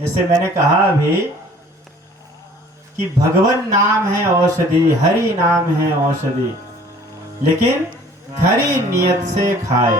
जैसे मैंने कहा अभी कि भगवान नाम है औषधि, हरि नाम है औषधि, लेकिन खरी नियत से खाए,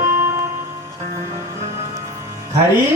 खरी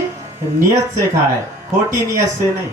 नियत से खाए, खोटी नियत से नहीं।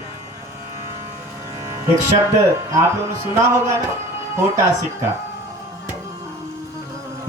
एक शब्द आप लोगों ने सुना होगा ना, खोटा सिक्का,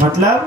मतलब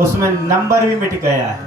उसमें नंबर भी मिट गया है,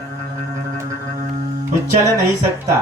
ये चल नहीं सकता,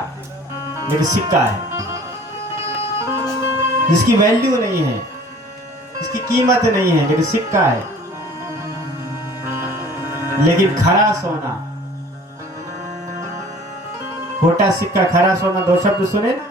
लेकिन सिक्का है जिसकी वैल्यू नहीं है, इसकी कीमत नहीं है, लेकिन सिक्का है। लेकिन खरा सोना, खोटा सिक्का, खरा सोना, दो शब्द सुने ना,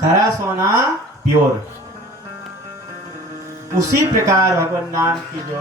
खरा सोना प्योर। उसी प्रकार भगवान नाम की जो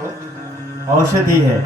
औषधि है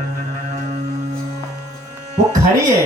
वो खरी है,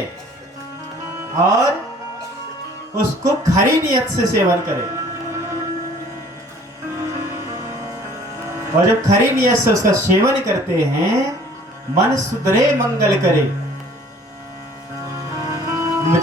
और उसको खरी नियत से सेवन करें, और जब खरी नियत से उसका सेवन करते हैं, मन सुधरे मंगल करे।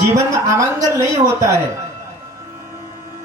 जीवन में अमंगल नहीं होता है,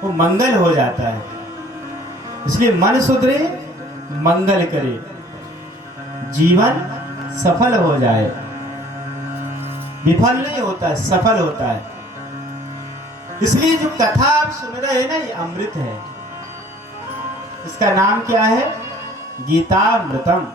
वो मंगल हो जाता है। इसलिए मन सुधरे मंगल करे, जीवन सफल हो जाए। विफल नहीं होता, सफल होता है। इसलिए जो कथा आप सुन रहे हैं ना, ये अमृत है। इसका नाम क्या है? गीतामृतम,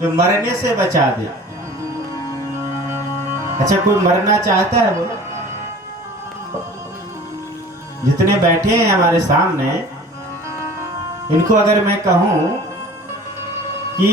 जो मरने से बचा दे। अच्छा, कोई मरना चाहता है? बोलो। जितने बैठे हैं हमारे सामने, इनको अगर मैं कहूं कि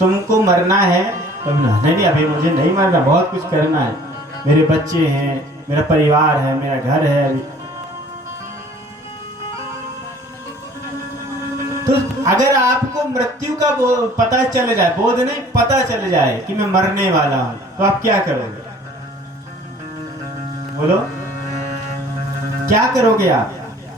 तुमको मरना है, तो नहीं, अभी मुझे नहीं मरना, बहुत कुछ करना है, मेरे बच्चे हैं, मेरा परिवार है, मेरा घर है। अभी तो अगर आपको मृत्यु का पता चल जाए, बोध नहीं, पता चल जाए कि मैं मरने वाला हूं, तो आप क्या करोगे? बोलो, क्या करोगे आप?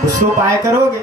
कुछ तो उपाय करोगे।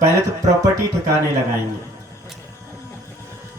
पहले तो प्रॉपर्टी ठिकाने लगाएंगे,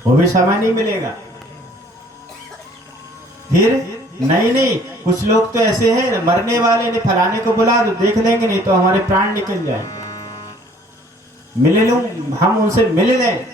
वो भी समय नहीं मिलेगा। फिर नहीं, कुछ लोग तो ऐसे हैं, मरने वाले ने फलाने को बुला दो, देख लेंगे, नहीं तो हमारे प्राण निकल जाएंगे, मिल लूं, हम उनसे मिल लें,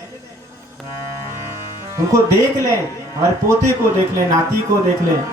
उनको देख लें, हमारे पोते को देख लें, नाती को देख लें।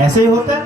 ऐसे ही होता है।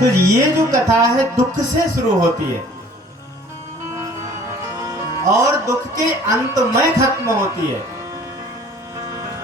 तो ये जो कथा है दुख से शुरू होती है और दुख के अंत में खत्म होती है।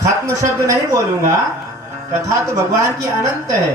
खत्म शब्द नहीं बोलूंगा, कथा तो भगवान की अनंत है।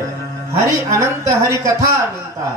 हरि अनंत, हरि कथा अनंता।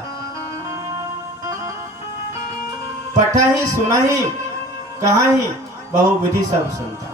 पठहि सुनहि कहाहि बहुविधि सब सुनता।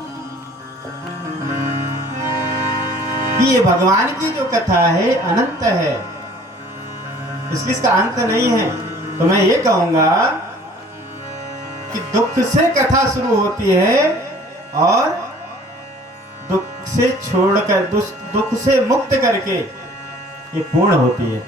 ये भगवान की जो कथा है अनंत है, इसलिए इसका अंत नहीं है। तो मैं ये कहूंगा कि दुख से कथा शुरू होती है और दुख से छोड़कर, दुख से मुक्त करके ये पूर्ण होती है।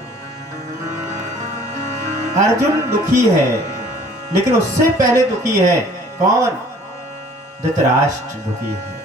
अर्जुन दुखी है, लेकिन उससे पहले दुखी है कौन? धृतराष्ट्र दुखी है।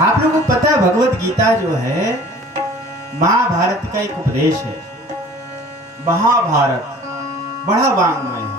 आप लोगों को पता है, भगवत गीता जो है महाभारत का एक उपदेश है। महाभारत बड़ा वांग्मय है,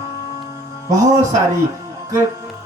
बहुत सारी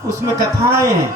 उसमें कथाएं हैं।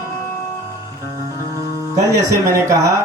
कल जैसे मैंने कहा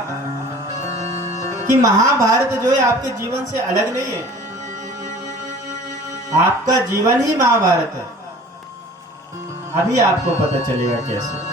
कि महाभारत जो है आपके जीवन से अलग नहीं है, आपका जीवन ही महाभारत है। अभी आपको पता चलेगा कैसे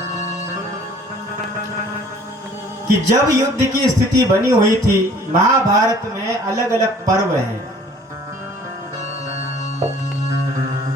कि जब युद्ध की स्थिति बनी हुई थी, महाभारत में अलग अलग पर्व हैं।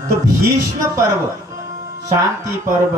तो भीष्म पर्व, शांति पर्व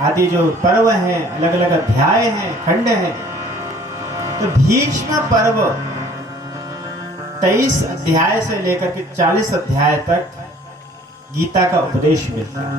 आदि जो पर्व हैं, अलग अलग अध्याय हैं, खंड हैं। तो भीष्म पर्व 23 अध्याय से लेकर के 40 अध्याय तक गीता का उपदेश मिलता है।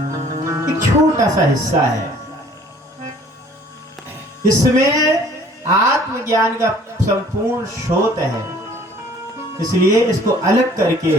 एक छोटा सा हिस्सा है, इसमें आत्मज्ञान का संपूर्ण स्रोत है। इसलिए इसको अलग करके,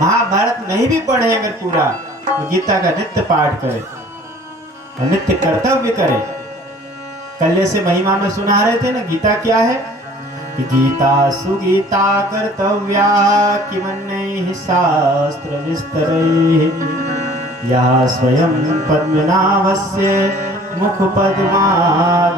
महाभारत नहीं भी पढ़े अगर पूरा, तो गीता का नित्य पाठ करें। और नित्य कर्तव्य करे। कल्य से महिमा में सुना रहे थे ना, गीता क्या है कि गीता सुगीता कर्तव्या किमन्यैः शास्त्र विस्तरैः या स्वयं पद्मनाभस्य मुख पद्माद्मिनिश्रिता।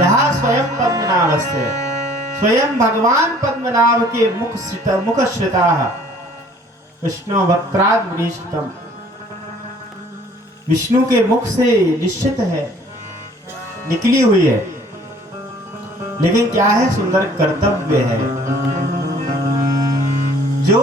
यहाँ स्वयं पद्मनाभस्य, स्वयं भगवान पद्मनाभ के मुख श्रिता विष्णु वक्त्राद विनिश्चितम, विष्णु के मुख से निश्चित है, निकली हुई है। लेकिन क्या है? सुंदर कर्तव्य है। जो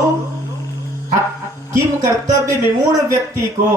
किम कर्तव्य विमूढ़ व्यक्ति को,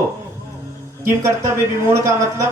किम कर्तव्य विमूढ़ का मतलब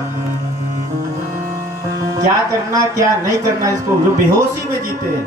क्या करना क्या नहीं करना, इसको जो बेहोशी में जीते हैं।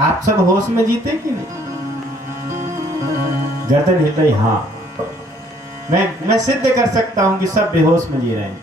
आप सब होश में जीते कि नहीं? गर्दन हिल रही, हाँ मैं सिद्ध कर सकता हूं कि सब बेहोश में जी रहे हैं।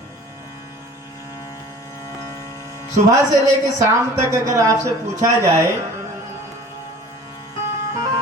सुबह से लेकर शाम तक अगर आपसे पूछा जाए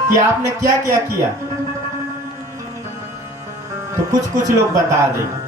कि आपने क्या क्या किया, तो कुछ कुछ लोग बता देंगे।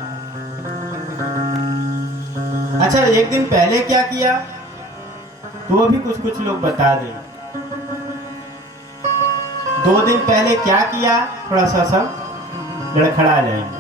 अच्छा, एक दिन पहले क्या किया, तो वो भी कुछ कुछ लोग बता देंगे। 2 दिन पहले क्या किया, थोड़ा सा सब लड़खड़ा जाएंगे।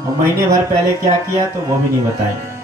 और महीने भर पहले क्या किया, तो वो भी नहीं बताएंगे।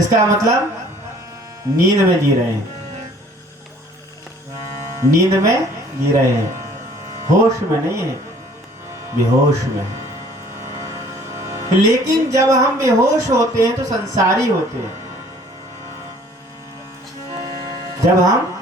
इसका मतलब नींद में जी रहे हैं, नींद में जी रहे हैं, होश में नहीं है, बेहोश में है। लेकिन जब हम बेहोश होते हैं तो संसारी होते हैं। जब हम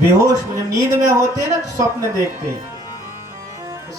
बेहोश नींद में होते हैं ना, तो स्वप्न देखते हैं।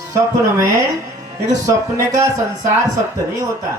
स्वप्न में, लेकिन स्वप्न का संसार सत्य नहीं होता।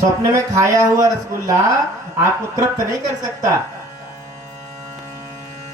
स्वप्न में खाया हुआ रसगुल्ला आपको तृप्त नहीं कर सकता।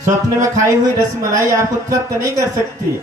स्वप्न में खाई हुई रसमलाई आपको तृप्त नहीं कर सकती।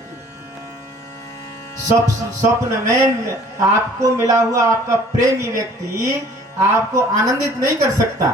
स्वप्न में आपको मिला हुआ आपका प्रेमी व्यक्ति आपको आनंदित नहीं कर सकता।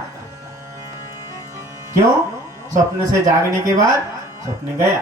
क्यों? स्वप्न से जागने के बाद स्वप्न गया।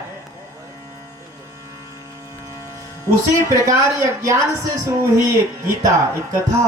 उसी प्रकार ये अज्ञान से शुरू हुई एक गीता, एक कथा,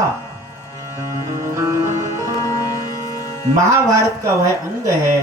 महाभारत का वह अंग है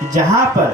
कि जहां पर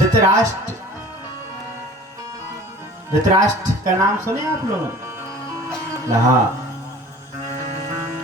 धृतराष्ट्र का नाम सुने आप लोगों? हाँ,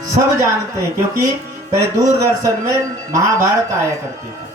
सब जानते हैं, क्योंकि पहले दूरदर्शन में महाभारत आया करती थी।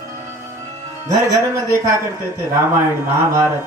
घर घर में देखा करते थे रामायण, महाभारत,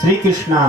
श्री कृष्णा।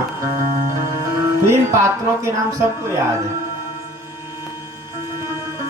तो इन पात्रों के नाम सबको याद है।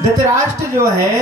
धृतराष्ट्र जो है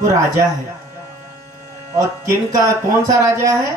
वो राजा है। और किनका, कौन सा राजा है?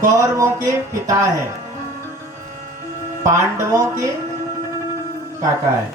कौरवों के पिता है, पांडवों के काका है,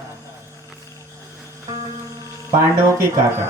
पांडवों के काका।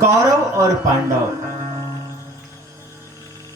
कौरव और पांडव,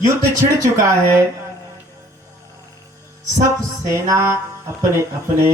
युद्ध छिड़ चुका है। सब सेना अपने अपने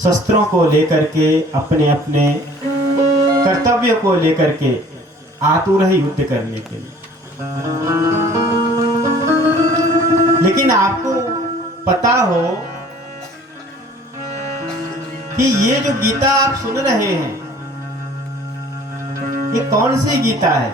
शस्त्रों को लेकर के, अपने अपने कर्तव्य को लेकर के आतुर है युद्ध करने के लिए। लेकिन आपको पता हो कि ये जो गीता आप सुन रहे हैं, ये कौन सी गीता है?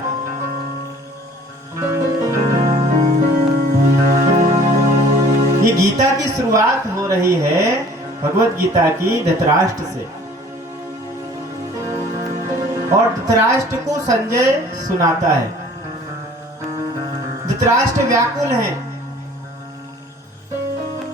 ये गीता की शुरुआत हो रही है भगवत गीता की धृतराष्ट्र से। और धृतराष्ट्र को संजय सुनाता है। धृतराष्ट्र व्याकुल हैं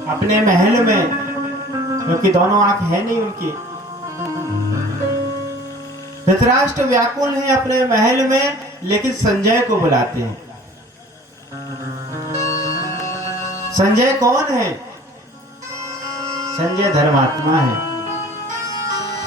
अपने महल में, क्योंकि दोनों आंख है नहीं उनकी। धृतराष्ट्र व्याकुल हैं अपने महल में, लेकिन संजय को बुलाते हैं। संजय कौन है? संजय धर्मात्मा है।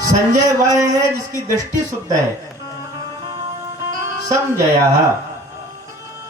संजय वह है जिसकी दृष्टि शुद्ध है। संजयः,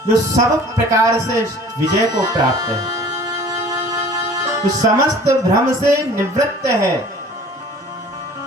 जो सब प्रकार से विजय को प्राप्त है, जो समस्त भ्रम से निवृत्त है,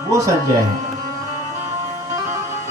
वो संजय है।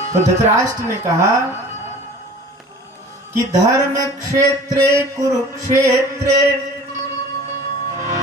तो धृतराष्ट्र ने कहा कि धर्म क्षेत्रे कुरुक्षेत्रे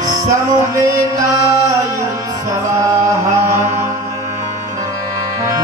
समवेतायुत्सवाः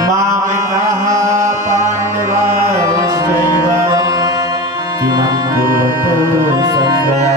मामकाः पाण्डवाश्चैव किमं कुर्वतो संजय।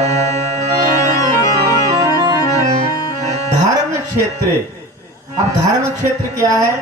धर्म क्षेत्रे, अब धर्म क्षेत्र क्या है?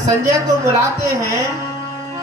संजय को बुलाते हैं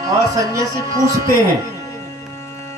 और संजय से पूछते हैं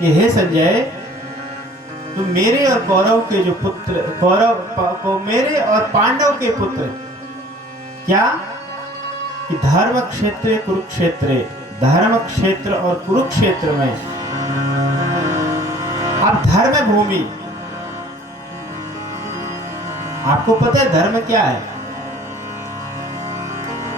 कि हे संजय, तुम मेरे और कौरव के जो पुत्र, कौरव को मेरे और पांडव के पुत्र, क्या कि धर्म क्षेत्र कुरुक्षेत्र, धर्म क्षेत्र और कुरुक्षेत्र में, अब धर्म भूमि, आपको पता है धर्म क्या है?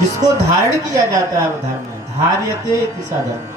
जिसको धारण किया जाता है वो धर्म है। धार्यते इति स धर्म,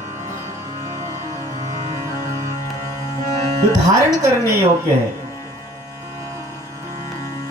जो धारण करने योग्य है।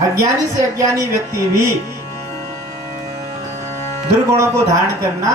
अज्ञानी से अज्ञानी व्यक्ति भी दुर्गुणों को धारण करना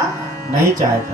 नहीं चाहता।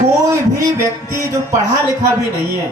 कोई भी व्यक्ति जो पढ़ा लिखा भी नहीं है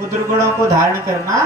वो दुर्गुणों को धारण करना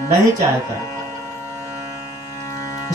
नहीं चाहता।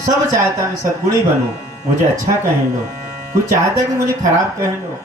सब चाहता मैं सद्गुणी बनूं, मुझे अच्छा कहें लोग। कोई चाहता कि मुझे खराब कहें लोग,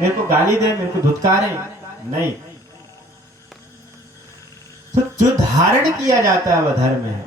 मेरे को गाली दे, मेरे को धुतकारें, नहीं। तो जो धारण किया जाता है वह धर्म है।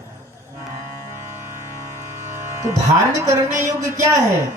तो धारण करने योग्य क्या है?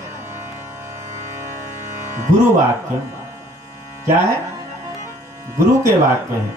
गुरु वाक्य। क्या है? गुरु के वाक्य है।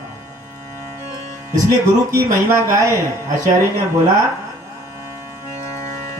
इसलिए गुरु की महिमा गाए हैं। आचार्य ने बोला,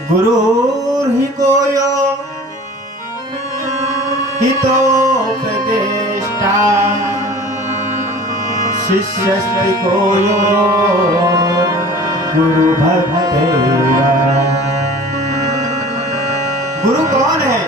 गुरु ही कोयो हितोपदेष्टा, शिष्य कोयो गुरु भक्तेवा। गुरु कौन है?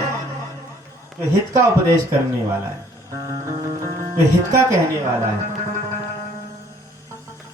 जो हित का उपदेश करने वाला है, जो हित का कहने वाला है,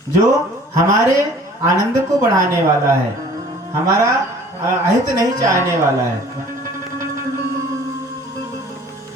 जो हमारे आनंद को बढ़ाने वाला है, हमारा अहित नहीं चाहने वाला है।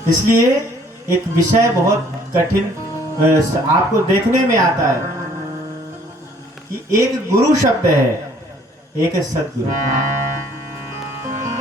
इसलिए एक विषय बहुत कठिन आपको देखने में आता है कि एक गुरु शब्द है, एक सद्गुरु।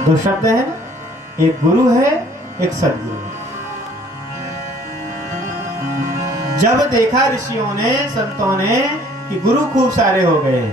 दो शब्द है ना, एक गुरु है, एक सद्गुरु। जब देखा ऋषियों ने, संतों ने कि गुरु खूब सारे हो गए,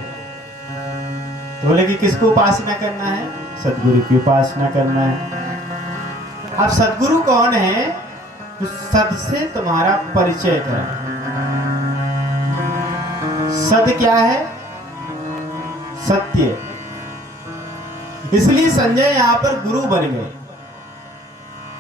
तो बोले कि किसको उपासना करना है? सद्गुरु की उपासना करना है। अब सद्गुरु कौन है? तो सद से तुम्हारा परिचय करा। सद क्या है? सत्य। इसलिए संजय यहां पर गुरु बन गए,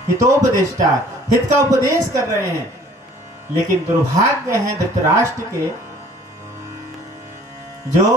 हितोपदेष्टा, हित का उपदेश कर रहे हैं। लेकिन दुर्भाग्य है धृतराष्ट्र के, जो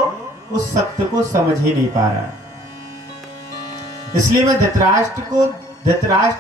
उस सत्य को समझ ही नहीं पा रहा। इसलिए मैं धृतराष्ट्र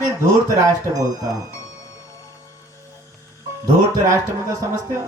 ने धूर्तराष्ट्र बोलता हूं। धूर्तराष्ट्र मतलब समझते हो?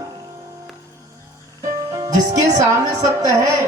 जिसके सामने सत्य है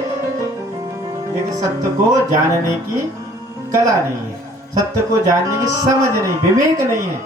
लेकिन सत्य को जानने की कला नहीं है, सत्य को जानने की समझ नहीं, विवेक नहीं है।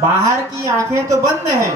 बाहर की आंखें तो बंद हैं,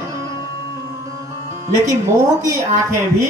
लेकिन मोह की आंखें भी,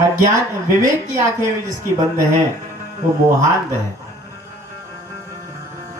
अज्ञान विवेक की आंखें भी जिसकी बंद हैं वो मोहांध है।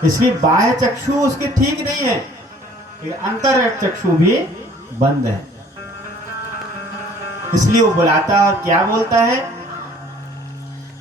इसलिए बाह्य चक्षु उसके ठीक नहीं है, अंतर चक्षु भी बंद है। इसलिए वो बुलाता और क्या बोलता है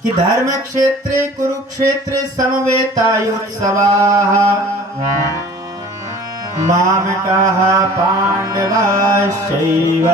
कि धर्म क्षेत्रे कुरुक्षेत्रे समवेतायुत्सवाः मामकाः पांडवाश्चैव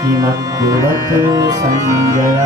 किमकुर्वत संजय।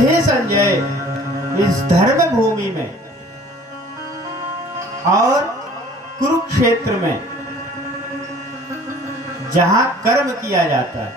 हे संजय, इस धर्म भूमि में और कुरुक्षेत्र में जहां कर्म किया जाता है,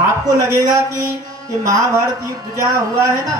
आपको लगेगा कि ये महाभारत युद्ध जहां हुआ है ना,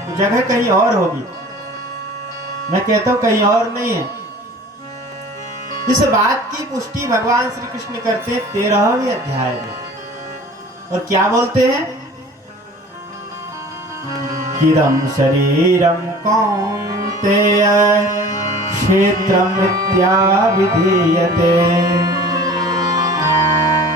तो जगह कहीं और होगी। मैं कहता हूं कहीं और नहीं है, इस बात की पुष्टि भगवान श्री कृष्ण करते हैं 13वें अध्याय में। और क्या बोलते हैं? इदं शरीरं कौन्तेय क्षेत्रमित्याभिधीयते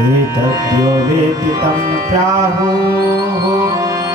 एतद्यो वेत्ति तं प्राहुः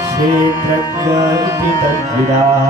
क्षेत्रज्ञ इति तद्विदाः।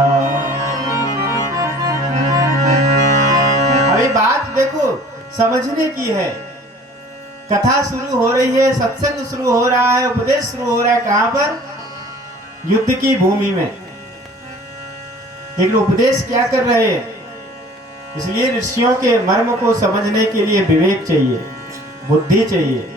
अभी बात देखो समझने की है। कथा शुरू हो रही है, सत्संग शुरू हो रहा है, उपदेश शुरू हो रहा है। कहां पर? युद्ध की भूमि में। लेकिन उपदेश क्या कर रहे हैं? इसलिए ऋषियों के मर्म को समझने के लिए विवेक चाहिए, बुद्धि चाहिए।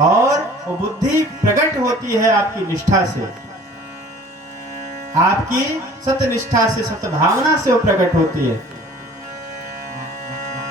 और वो बुद्धि प्रकट होती है आपकी निष्ठा से, आपकी सत्यनिष्ठा से, सत्भावना से वो प्रकट होती है।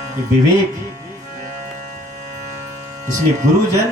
ये विवेक, इसलिए गुरुजन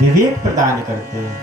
विवेक प्रदान करते हैं,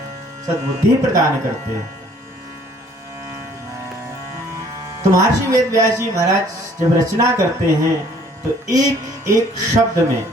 सद्बुद्धि प्रदान करते हैं। तो महर्षि वेद व्यास जी महाराज जब रचना करते हैं तो एक एक शब्द में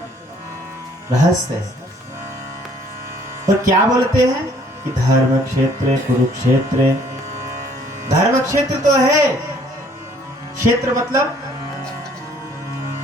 रहस्य है। और क्या बोलते हैं कि धर्म क्षेत्र कुरुक्षेत्र। धर्म क्षेत्र तो है, क्षेत्र मतलब,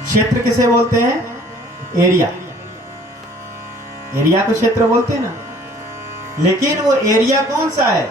क्षेत्र किसे बोलते हैं? एरिया। एरिया को क्षेत्र बोलते हैं ना। लेकिन वो एरिया कौन सा है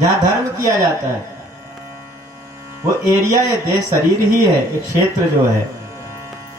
जहां धर्म किया जाता है? वो एरिया ये देह शरीर ही है, एक क्षेत्र जो है।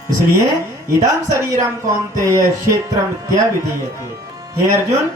इसलिए इदं शरीरम कौन्तेय क्षेत्रम इत्याभिधीयते। हे अर्जुन,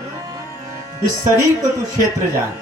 इस शरीर को तू क्षेत्र जान।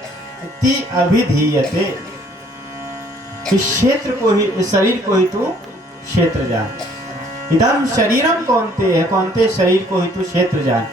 इति अभिधीयते, इस क्षेत्र को ही, इस शरीर को ही तू क्षेत्र जान। इदं शरीरम कौन्तेय, कौन्तेय शरीर को ही तू क्षेत्र जान।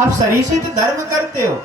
आप शरीर से तो धर्म करते हो।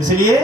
इसलिए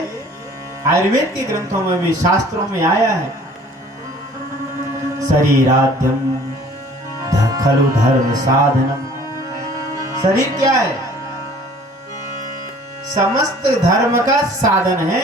आयुर्वेद के ग्रंथों में भी, शास्त्रों में आया है, शरीराद्यम खलु धर्म साधनम। शरीर क्या है? समस्त धर्म का साधन है।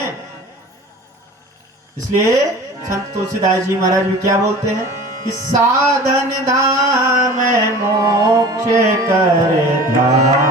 इसलिए संत तुलसीदास जी महाराज भी क्या बोलते हैं कि साधन धाम मोक्ष करे द्वारा,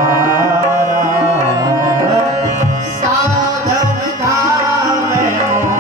साधन धाम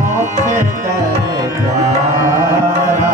मोक्ष करे द्वारा,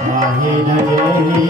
काहे न जेहि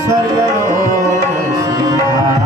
स्वर्गलोक सिधारा,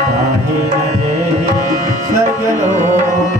काहे न जेहि स्वर्गलोक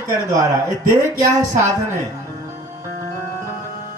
कर द्वारा। ये देह क्या है? साधन है।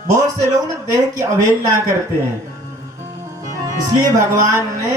बहुत से लोग ना देह की अवहेलना करते हैं। इसलिए भगवान ने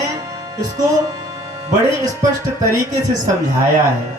इसको बड़े स्पष्ट तरीके से समझाया है।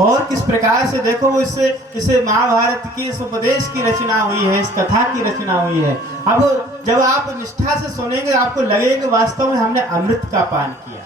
और किस प्रकार से देखो, वो इसे महाभारत की इस उपदेश की रचना हुई है, इस कथा की रचना हुई है। अब जब आप निष्ठा से सुनेंगे आपको लगेगा वास्तव में हमने अमृत का पान किया।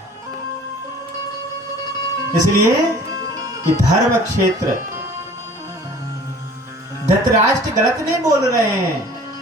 इसलिए कि धर्म क्षेत्र, धृतराष्ट्र गलत नहीं बोल रहे हैं,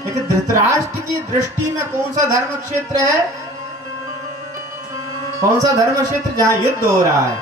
लेकिन धृतराष्ट्र की दृष्टि में कौन सा धर्म क्षेत्र है? कौन सा धर्म क्षेत्र? जहां युद्ध हो रहा है,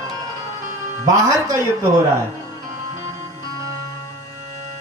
बाहर का युद्ध हो रहा है।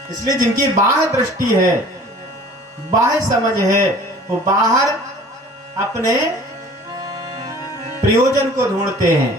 इसलिए जिनकी बाह्य दृष्टि है, बाह्य समझ है, वो बाहर अपने प्रयोजन को ढूंढते हैं,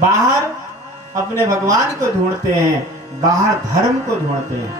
बाहर अपने भगवान को ढूंढते हैं, बाहर धर्म को ढूंढते हैं।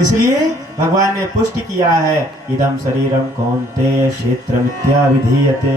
इसलिए भगवान ने पुष्टि किया है, इदं शरीरम कौन्तेय क्षेत्रम इत्याभिधीयते।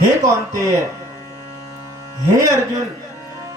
हे कौन्तेय, हे अर्जुन,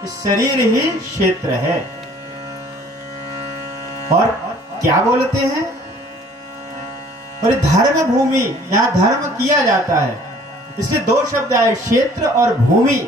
इस शरीर ही क्षेत्र है। और क्या बोलते हैं? और धर्म भूमि, यहां धर्म किया जाता है। इसलिए दो शब्द आए, क्षेत्र और भूमि।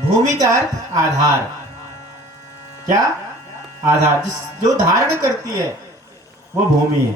भूमि का अर्थ आधार। क्या? आधार। जो धारण करती है वो भूमि है।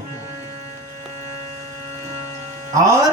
और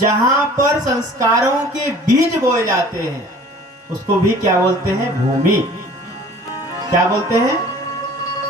जहां पर संस्कारों के बीज बोए जाते हैं उसको भी क्या बोलते हैं? भूमि। क्या बोलते हैं?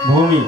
भूमि।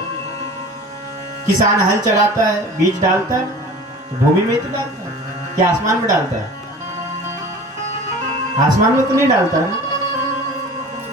किसान हल चलाता है, बीज डालता है, तो भूमि में ही तो डालता है। क्या आसमान में डालता है? आसमान में तो नहीं डालता है।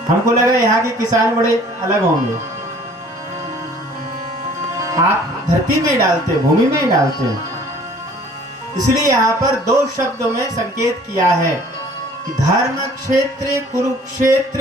हमको लगा यहाँ के किसान बड़े अलग होंगे। आप धरती में डालते हैं, भूमि में ही डालते हैं। इसलिए यहाँ पर दो शब्दों में संकेत किया है कि धर्म क्षेत्र कुरुक्षेत्र।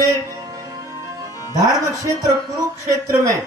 धर्म क्षेत्र कुरुक्षेत्र में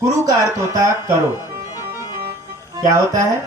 कुरु का अर्थ होता है करो। क्या होता है?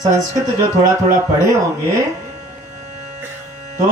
संस्कृत जो थोड़ा थोड़ा पढ़े होंगे तो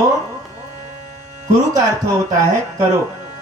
कुरु का अर्थ होता है करो,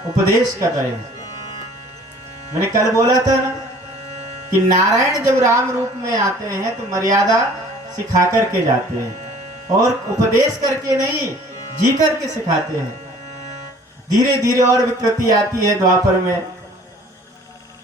उपदेश कर रहे हैं। मैंने कल बोला था ना कि नारायण जब राम रूप में आते हैं तो मर्यादा सिखा करके जाते हैं और उपदेश करके नहीं, जी करके सिखाते हैं। धीरे धीरे और विकृति आती है द्वापर में,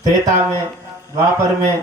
त्रेता में, द्वापर में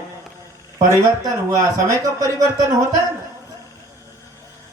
परिवर्तन हुआ। समय का परिवर्तन होता है ना,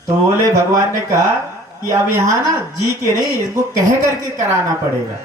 तो बोले भगवान ने कहा कि अब यहाँ ना जी के नहीं, इसको कह करके कराना पड़ेगा।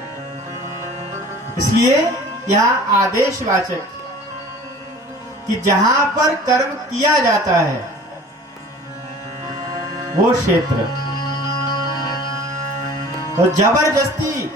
इसलिए यहाँ आदेशवाचक कि जहां पर कर्म किया जाता है वो क्षेत्र, तो जबरदस्ती।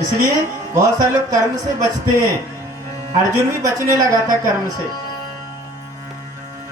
इसलिए बहुत सारे लोग कर्म से बचते हैं। अर्जुन भी बचने लगा था कर्म से,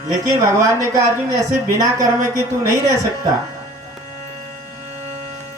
लेकिन भगवान ने कहा अर्जुन ऐसे बिना कर्म के तू नहीं रह सकता,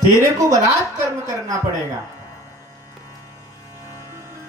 तेरे को बलात् कर्म करना पड़ेगा।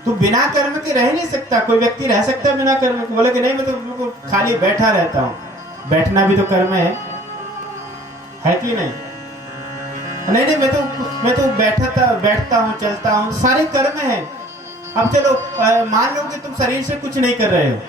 तू बिना कर्म के रह नहीं सकता। कोई व्यक्ति रह सकता है बिना कर्म के? बोले कि नहीं, मैं तो बिल्कुल खाली बैठा रहता हूं। बैठना भी तो कर्म है कि नहीं? नहीं, मैं तो बैठता हूँ, चलता हूँ, सारे कर्म है। अब चलो मान लो कि तुम शरीर से कुछ नहीं कर रहे हो,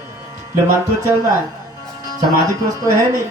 ले मन तो चल रहा है, समाधि पुरुष तो है नहीं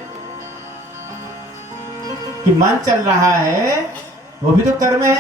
कि मन चल रहा है, वो भी तो कर्म है।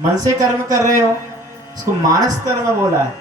मन से कर्म कर रहे हो, इसको मानस कर्म बोला है।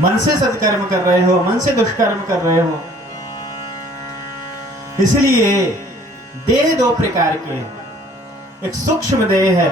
मन से सत्कर्म कर रहे हो, मन से दुष्कर्म कर रहे हो। इसलिए देह दो प्रकार के हैं, एक सूक्ष्म देह है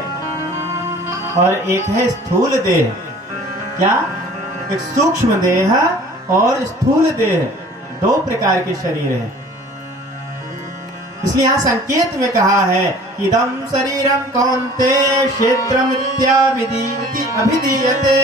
और एक है स्थूल देह। क्या? एक सूक्ष्म देह और स्थूल देह, दो प्रकार के शरीर हैं। इसलिए यहां संकेत में कहा है इदं शरीरम कौन्तेय क्षेत्रमित्याभिधीयते अभिधीयते।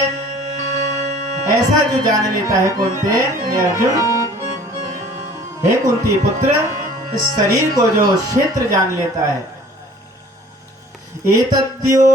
ऐसा जो जान लेता है कौन्तेय, हे अर्जुन, हे कुंती पुत्र, इस शरीर को जो क्षेत्र जान लेता है, एतद्यो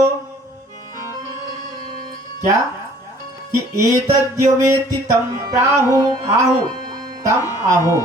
क्या कि एतद्यो वेत्ति तम प्राहु आहु तम आहु।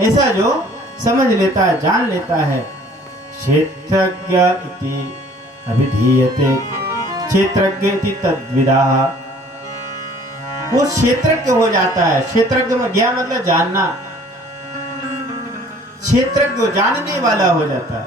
ऐसा जो समझ लेता है, जान लेता है, क्षेत्रज्ञ इति अभिधीयते। क्षेत्रज्ञ इति तद्विदाः, वो क्षेत्रज्ञ हो जाता है। क्षेत्रज्ञ में ज्ञा मतलब जानना, क्षेत्रज्ञ जानने वाला हो जाता है।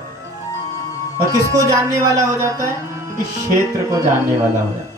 और किसको जानने वाला हो जाता है? इस क्षेत्र को जानने वाला हो जाता है।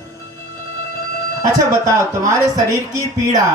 अच्छा बताओ, तुम्हारे शरीर की पीड़ा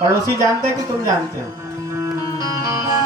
पड़ोसी जानता है कि तुम जानते हो?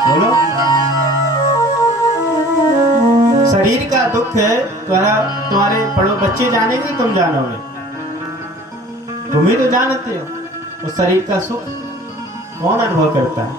बोलो। शरीर का दुख है तुम्हारे बच्चे जानेंगे, तुम जानोगे? तुम ही तो जानते हो। उस शरीर का सुख कौन अनुभव करता है?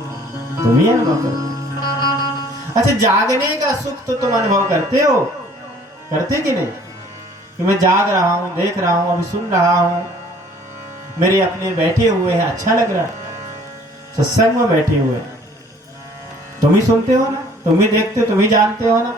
तुम ही अनुभव करते हो। अच्छा, जागने का सुख तो तुम अनुभव करते हो, करते कि नहीं? कि मैं जाग रहा हूं, देख रहा हूं, अभी सुन रहा हूं, मेरे अपने बैठे हुए हैं, अच्छा लग रहा है, सत्संग में बैठे हुए हैं। तुम ही सुनते हो ना, तुम ही देखते हो, तुम ही जानते हो ना।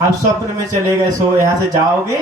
अब स्वप्न में चले गए, सो यहाँ से जाओगे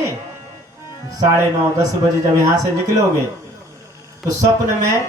9:30 10 बजे, जब यहाँ से निकलोगे तो स्वप्न में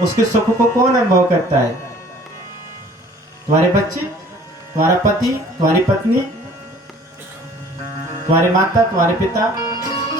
उसके सुख को कौन अनुभव करता है? तुम्हारे बच्चे, तुम्हारा पति, तुम्हारी पत्नी, तुम्हारे माता, तुम्हारे पिता।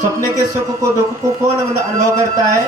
सपने के सुख को, दुख को कौन अनुभव करता है?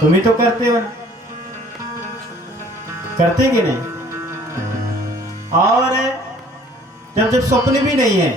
तुम ही तो करते हो ना, करते कि नहीं? और जब स्वप्न भी नहीं है,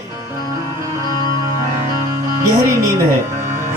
गहरी नींद है,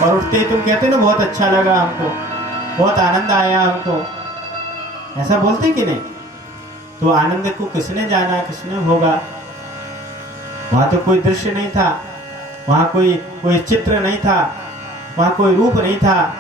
और उठते तुम कहते ना बहुत अच्छा लगा हमको, बहुत आनंद आया हमको, ऐसा बोलते कि नहीं? तो आनंद को किसने जाना, किसने भोगा? वहां तो कोई दृश्य नहीं था, वहां कोई चित्र नहीं था, वहां कोई रूप नहीं था।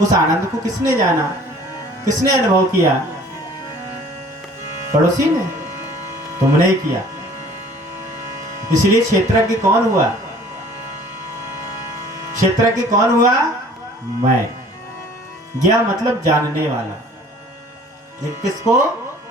उस आनंद को किसने जाना, किसने अनुभव किया? पड़ोसी ने, तुमने ही किया। इसलिए क्षेत्रज्ञ कौन हुआ? क्षेत्रज्ञ कौन हुआ? मैं। ज्ञ मतलब जानने वाला, लेकिन किसको?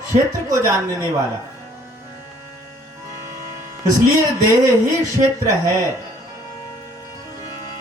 क्षेत्र को जानने वाला। इसलिए देह ही क्षेत्र है।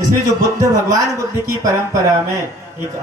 इसलिए जो बुद्ध, भगवान बुद्ध की परंपरा में एक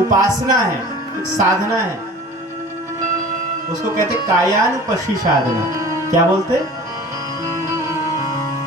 उपासना है, एक साधना है, उसको कहते कायानुपशी साधना। क्या बोलते?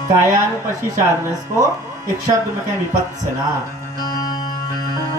कायानुपशी साधना। इसको एक शब्द में कहें विपत्सना,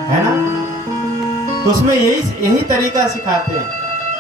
है ना? तो उसमें यही तरीका सिखाते हैं।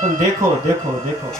तुम देखो देखो देखो,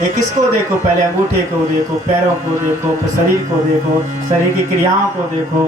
एक किसको देखो? पहले अंगूठे को देखो, पैरों को देखो, फिर शरीर को देखो, शरीर की क्रियाओं को देखो।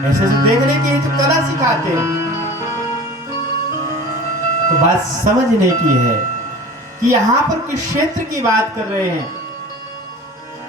ऐसे से देखने की तो कला सिखाते हैं। तो बात समझने की है कि यहाँ पर किस क्षेत्र की बात कर रहे हैं।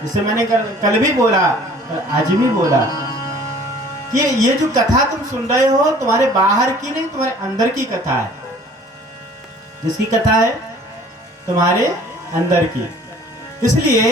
जिसे मैंने कल भी बोला, आज भी बोला कि ये जो कथा तुम सुन रहे हो, तुम्हारे बाहर की नहीं, तुम्हारे अंदर की कथा है। जिसकी कथा है? तुम्हारे अंदर की। इसलिए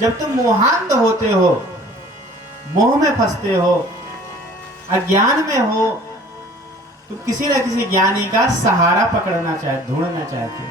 जब तुम मोहांध होते हो, मोह में फंसते हो, अज्ञान में हो, तो किसी न किसी ज्ञानी का सहारा पकड़ना चाहते, ढूंढना चाहते हो।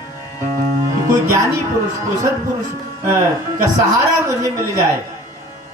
कोई ज्ञानी पुरुष, कोई सत्पुरुष का सहारा मुझे मिल जाए,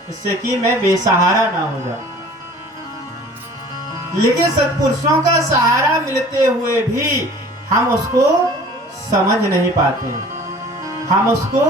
इससे कि मैं बेसहारा ना हो जाऊं। लेकिन सत्पुरुषों का सहारा मिलते हुए भी हम उसको समझ नहीं पाते हैं, हम उसको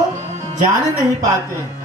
जान नहीं पाते हैं।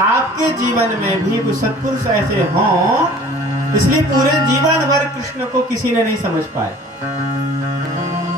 आपके जीवन में भी कुछ सत्पुरुष ऐसे हों, इसलिए पूरे जीवन भर कृष्ण को किसी ने नहीं समझ पाए।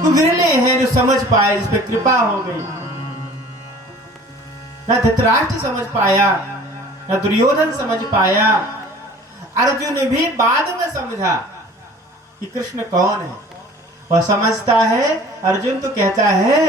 कुछ विरले हैं जो समझ पाए, जिस पे कृपा हो गई। न धृतराष्ट्र समझ पाया, न दुर्योधन समझ पाया। अर्जुन भी बाद में समझा कि कृष्ण कौन है। वह समझता है, अर्जुन तो कहता है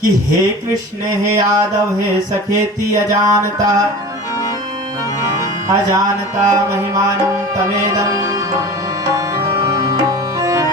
कि हे कृष्ण, हे यादव, हे सखेति अजानता अजानता महिमानं तमेदं।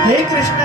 हे कृष्ण,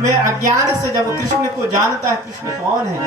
मैं अज्ञान से, जब कृष्ण को जानता है, कृष्ण कौन है।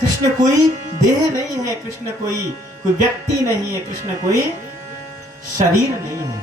कृष्ण कोई देह नहीं है, कृष्ण कोई व्यक्ति नहीं है, कृष्ण कोई शरीर नहीं है।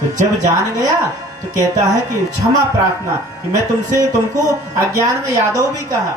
तो जब जान गया तो कहता है कि क्षमा प्रार्थना कि मैं तुमको अज्ञान में यादव भी कहा,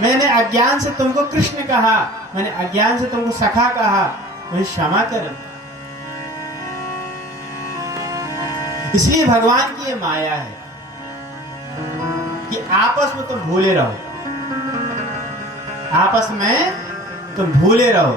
मैंने अज्ञान से तुमको कृष्ण कहा, मैंने अज्ञान से तुमको सखा कहा, मुझे क्षमा कर। इसलिए भगवान की ये माया है कि आपस में तुम भूले रहो, आपस में तुम भूले रहो।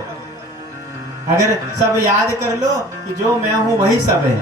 अगर सब याद कर लो कि जो मैं हूं वही सब है,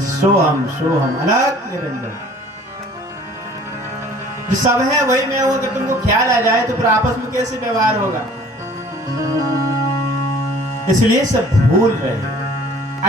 सोहम सोहम अलग निरंजन, जो सब है वही मैं हूं, तो तुमको ख्याल आ जाए तो फिर आपस में कैसे व्यवहार होगा। इसलिए सब भूल रहे।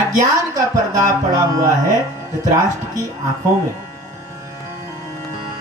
अज्ञान का पर्दा पड़ा हुआ है धृतराष्ट्र की आंखों में।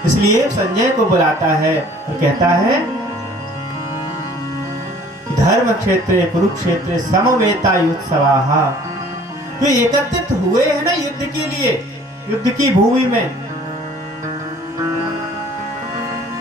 इसलिए संजय को बुलाता है और कहता है, धर्म क्षेत्रे कुरुक्षेत्रे समवेता युत्सवाः। तो एकत्रित हुए हैं ना युद्ध के लिए, युद्ध की भूमि में।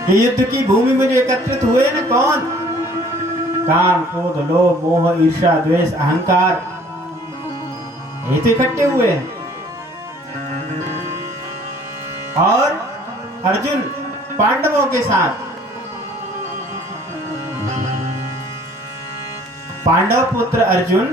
ये युद्ध की भूमि में जो एकत्रित हुए हैं ना, कौन? काम, क्रोध, लोभ, मोह, ईर्ष्या, द्वेष, अहंकार, ये तो इकट्ठे हुए हैं। और अर्जुन पांडवों के साथ, पांडव पुत्र अर्जुन,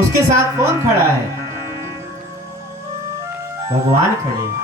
उसके साथ कौन खड़ा है? भगवान खड़े हैं।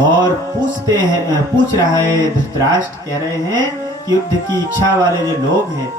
और पूछ रहा है धृतराष्ट्र, कह रहे हैं कि युद्ध की इच्छा वाले जो लोग हैं,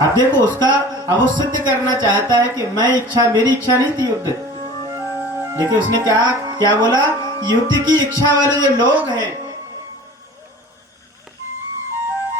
अब देखो उसका अब वो सिद्ध करना चाहता है कि मेरी इच्छा नहीं थी युद्ध, लेकिन उसने क्या क्या बोला, युद्ध की इच्छा वाले जो लोग हैं।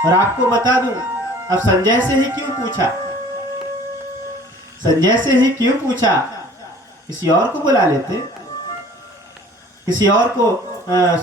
और आपको बता दूं, अब संजय से ही क्यों पूछा, संजय से ही क्यों पूछा, किसी और को बुला लेते, किसी और को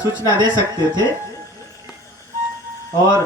सूचना दे सकते थे और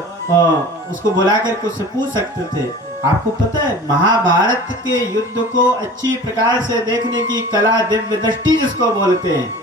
उसको बुला करके उससे पूछ सकते थे। आपको पता है, महाभारत के युद्ध को अच्छी प्रकार से देखने की कला, दिव्य दृष्टि जिसको बोलते हैं,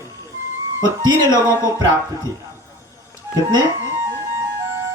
वो 3 लोगों को प्राप्त थी। कितने?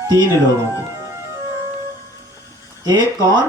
3 लोगों को। एक कौन?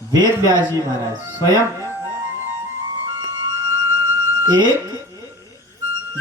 वेद व्यास जी महाराज स्वयं। एक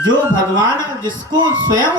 जो भगवान जिसको स्वयं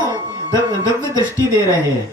दिव्य दृष्टि दे रहे हैं,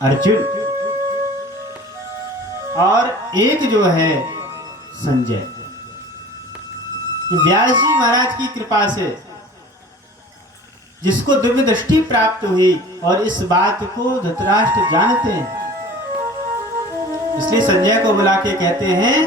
अर्जुन। और एक जो है संजय। व्यास जी महाराज की कृपा से जिसको दिव्य दृष्टि प्राप्त हुई, और इस बात को धृतराष्ट्र जानते हैं, इसलिए संजय को बुला के कहते हैं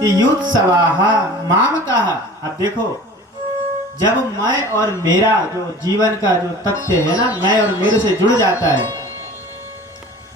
कि युद्ध सवाहा माम कहा। अब देखो, जब मैं और मेरा जो जीवन का जो तथ्य है ना, मैं और मेरे से जुड़ जाता है,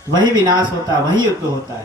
वही विनाश होता है, वही युद्ध होता है।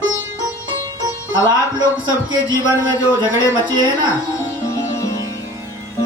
अब आप लोग सबके जीवन में जो झगड़े मचे हैं ना,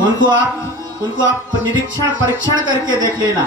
उनको आप निरीक्षण परीक्षण करके देख लेना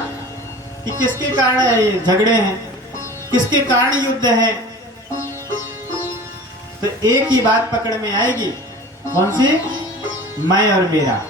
कि किसके कारण झगड़े हैं, किसके कारण युद्ध है। तो एक ही बात पकड़ में आएगी, कौन सी? मैं और मेरा।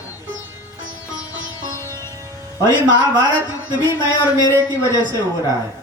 और ये महाभारत युद्ध भी मैं और मेरे की वजह से हो रहा है।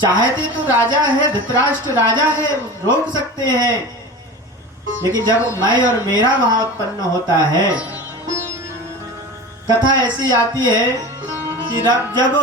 चाहते तो राजा है, धृतराष्ट्र राजा है, रोक सकते हैं, लेकिन जब मैं और मेरा वहां उत्पन्न होता है, कथा ऐसी आती है कि जब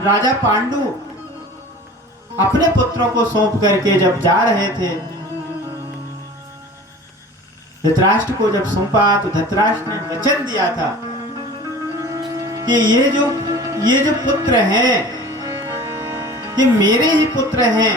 राजा पांडु अपने पुत्रों को सौंप करके जब जा रहे थे, धृतराष्ट्र को जब सौंपा, तो धृतराष्ट्र ने वचन दिया था कि ये जो पुत्र हैं, ये मेरे ही पुत्र हैं,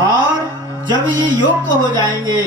और जब ये योग्य हो जाएंगे,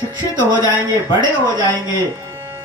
शिक्षित हो जाएंगे, बड़े हो जाएंगे,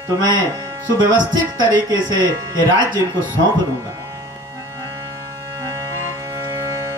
तो मैं सुव्यवस्थित तरीके से ये राज्य इनको सौंप दूंगा।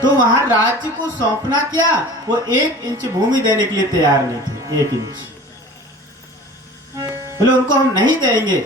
तो वहां राज्य को सौंपना क्या, वो 1 इंच भूमि देने के लिए तैयार नहीं थे। 1 इंच बोले उनको हम नहीं देंगे।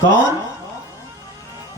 कौन?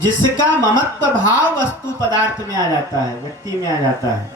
जिसका ममत्व भाव वस्तु पदार्थ में आ जाता है, व्यक्ति में आ जाता है,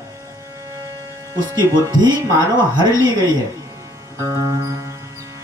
उसकी बुद्धि मानो हर ली गई है,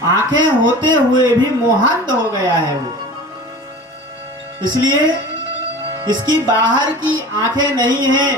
आंखें होते हुए भी मोहांध हो गया है वो। इसलिए इसकी बाहर की आंखें नहीं हैं,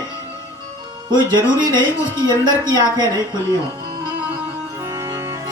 कोई जरूरी नहीं कि उसकी अंदर की आंखें नहीं खुली हों।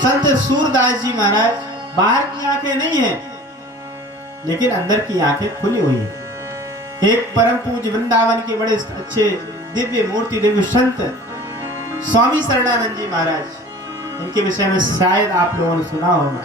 संत सूरदास जी महाराज, बाहर की आंखें नहीं हैं, लेकिन अंदर की आंखें खुली हुई हैं। एक परम पूज्य वृंदावन के बड़े अच्छे दिव्य मूर्ति, दिव्य संत स्वामी शरणानंद जी महाराज, इनके विषय में शायद आप लोगों ने सुना होगा।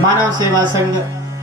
मानव सेवा संघ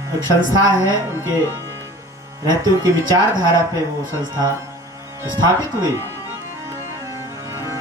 एक संस्था है, उनके रहते उनकी विचारधारा पे वो संस्था स्थापित हुई।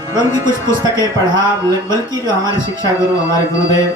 मैं उनकी कुछ पुस्तकें पढ़ा, बल्कि जो हमारे शिक्षा गुरु, हमारे गुरुदेव,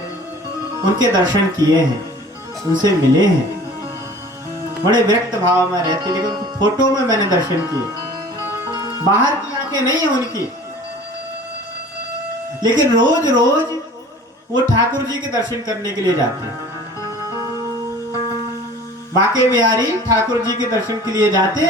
उनके दर्शन किए हैं, उनसे मिले हैं। बड़े विरक्त भाव में रहते, लेकिन उनको फोटो में मैंने दर्शन किए। बाहर की आंखें नहीं है उनकी, लेकिन रोज रोज वो ठाकुर जी के दर्शन करने के लिए जाते हैं। बांके बिहारी ठाकुर जी के दर्शन के लिए जाते।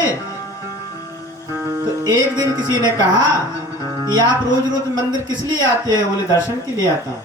तो एक दिन किसी ने कहा कि आप रोज रोज मंदिर किस लिए आते हैं? बोले दर्शन के लिए आता हूं।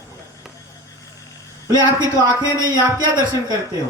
बोले आपकी तो आंखें नहीं, आप क्या दर्शन करते हो?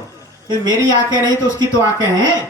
कि मेरी आंखें नहीं तो उसकी तो आंखें हैं।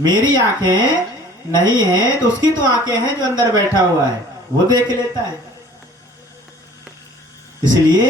मेरी आंखें नहीं है तो उसकी तो आंखें हैं, जो अंदर बैठा हुआ है वो देख लेता है। इसलिए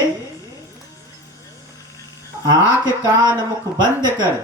आंख कान मुख बंद कर,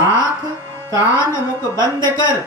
आंख कान मुख बंद कर,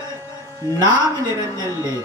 नाम निरंजन ले,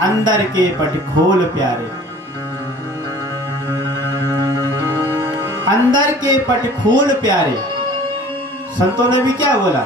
अंदर के पट खोल प्यारे, अंदर के पट खोल प्यारे। संतों ने भी क्या बोला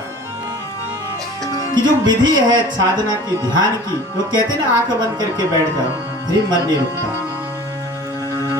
कि जो विधि है साधना की, ध्यान की, लोग कहते हैं ना आंख बंद करके बैठ जाओ, फिर मन नहीं रुकता।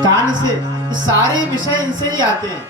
कान से सारे विषय इनसे ही आते हैं,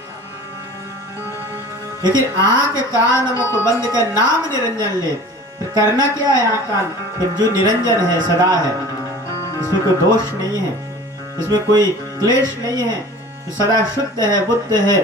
लेकिन आंख कान मुख बंद कर नाम निरंजन ले, फिर करना क्या है आंख कान? फिर जो निरंजन है, सदा है, इसमें कोई दोष नहीं है, इसमें कोई क्लेश नहीं है, जो सदा शुद्ध है, बुद्ध है,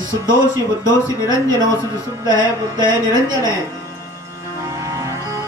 शुद्धोषी बुद्धोषी निरंजन हो, शुद्ध है, बुद्ध है, निरंजन है,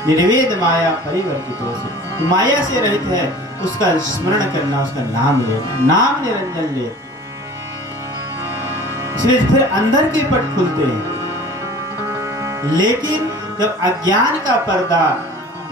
निर्वेद माया परिवर्तित हो, माया से रहित है, उसका स्मरण करना, उसका नाम लेना, नाम निरंजन ले। इसलिए फिर अंदर के पट खुलते हैं। लेकिन जब अज्ञान का पर्दा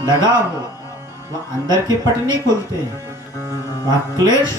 लगा हो, वह अंदर के पट नहीं खुलते हैं, वहां क्लेश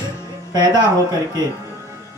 पैदा हो करके,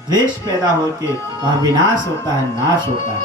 द्वेष पैदा होके वहां विनाश होता है, नाश होता है।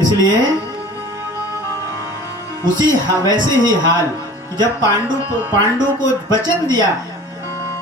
इसलिए उसी वैसे ही हाल कि जब पांडु को वचन दिया,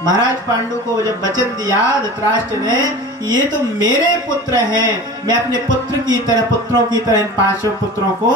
महाराज पांडु को जब वचन दिया धृतराष्ट्र ने, ये तो मेरे पुत्र हैं, मैं अपने पुत्र की तरह, पुत्रों की तरह इन 5 पुत्रों को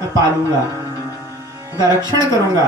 मैं पालूंगा, उनका रक्षण करूंगा,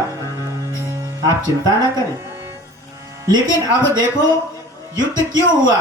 आप चिंता ना करें। लेकिन अब देखो युद्ध क्यों हुआ,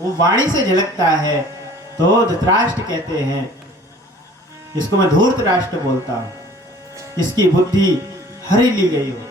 वो वाणी से झलकता है। तो धृतराष्ट्र कहते हैं, इसको मैं धूर्त राष्ट्र बोलता हूं, इसकी बुद्धि हरी ली गई हो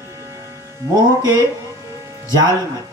मोह के जाल में,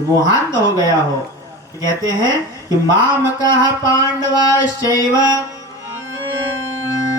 मोहांत हो गया हो। तो कहते हैं कि मामकः पांडवाश्चैव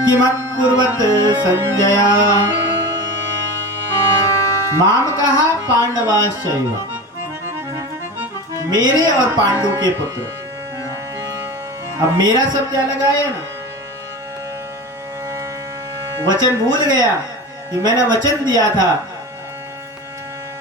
किमकुर्वत संजय, मामकः पांडवाश्चैव, मेरे और पांडु के पुत्र। अब मेरा शब्द क्या लगाया ना, वचन भूल गया कि मैंने वचन दिया था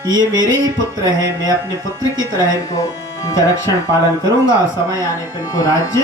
कि ये मेरे ही पुत्र हैं, मैं अपने पुत्र की तरह इनको, इनका रक्षण पालन करूंगा और समय आने पर इनको राज्य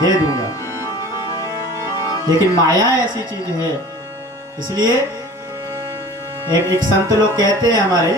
दे दूंगा। लेकिन माया ऐसी चीज है, इसलिए एक संत लोग कहते हैं हमारे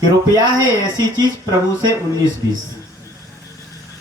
कि रुपया है ऐसी चीज प्रभु से 19-20।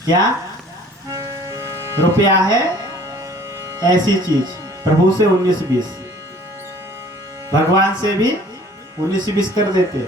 क्या रुपया है ऐसी चीज प्रभु से 19-20, भगवान से भी 19-20 कर देते।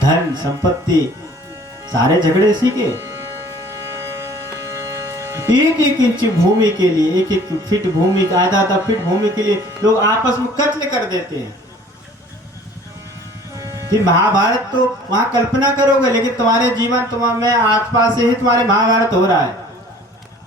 धन संपत्ति सारे झगड़े इसी के, एक इंच भूमि के लिए, एक फीट भूमि, आधा फीट भूमि के लिए लोग आपस में कत्ल कर देते हैं। कि महाभारत तो वहां कल्पना करोगे, लेकिन तुम्हारे जीवन तुम्हारे आसपास से ही तुम्हारे महाभारत हो रहा है,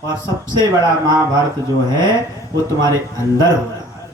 और सबसे बड़ा महाभारत जो है वो तुम्हारे अंदर हो रहा है,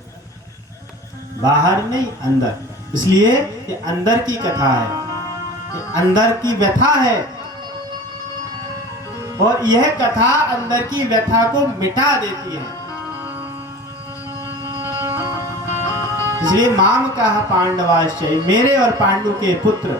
बाहर नहीं, अंदर। इसलिए ये अंदर की कथा है, ये अंदर की व्यथा है, और यह कथा अंदर की व्यथा को मिटा देती है। इसलिए माम कहा पांडवाश्चै, मेरे और पांडु के पुत्र।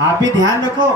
आप भी ध्यान रखो,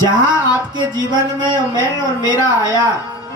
जहां आपके जीवन में मैं और मेरा आया,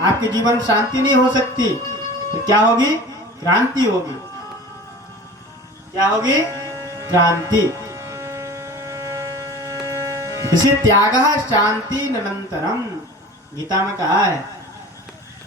आपके जीवन में शांति नहीं हो सकती, तो क्या होगी? क्रांति होगी। क्या होगी? क्रांति। इसे त्यागः शांति निरंतरम, गीता में कहा है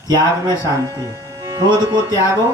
त्याग में शांति। क्रोध को त्यागो,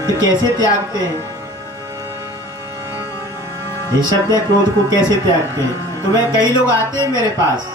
तो कैसे त्यागते हैं? ये शब्द है, क्रोध को कैसे त्यागते हैं? तो मैं, कई लोग आते हैं मेरे पास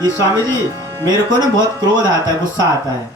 कि स्वामी जी मेरे को ना बहुत क्रोध आता है, गुस्सा आता है।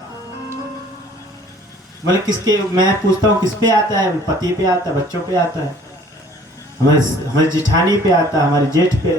मतलब किसके, मैं पूछता हूँ किस पे आता है? पति पे आता है, बच्चों पे आता है, हमारे जिठानी पे आता है, हमारे जेठ पे,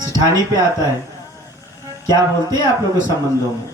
सिठानी पे आता है। क्या बोलते हैं आप लोगों के संबंधों में?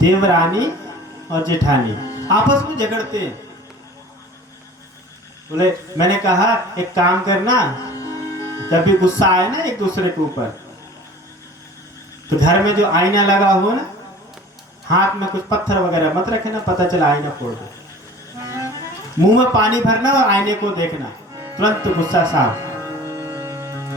देवरानी और जेठानी आपस में झगड़ते हैं। बोले, मैंने कहा एक काम करना, जब भी गुस्सा आए ना एक दूसरे के ऊपर, तो घर में जो आईना लगा हो ना, हाथ में कुछ पत्थर वगैरह मत रखना, पता चला आईना फोड़ दो। मुंह में पानी भरना और आईने को देखना, तुरंत गुस्सा साफ।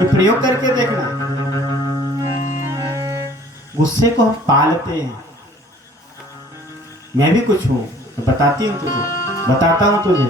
ये प्रयोग करके देखना। गुस्से को हम पालते हैं। मैं भी कुछ हूं, तो बताती हूं तुझे, बताता हूं तुझे।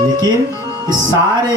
लेकिन इस सारे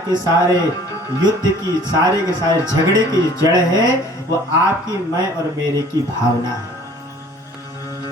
के सारे युद्ध की, सारे के सारे झगड़े की जो जड़ है वो आपकी मैं और मेरे की भावना है।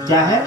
क्या है?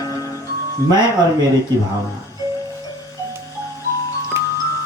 मैं और मेरे की भावना।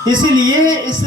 इसलिए इस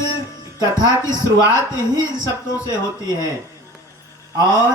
कथा की शुरुआत ही इन शब्दों से होती है और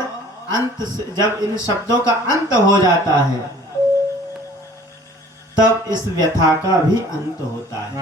अंत जब इन शब्दों का अंत हो जाता है तब इस व्यथा का भी अंत होता है।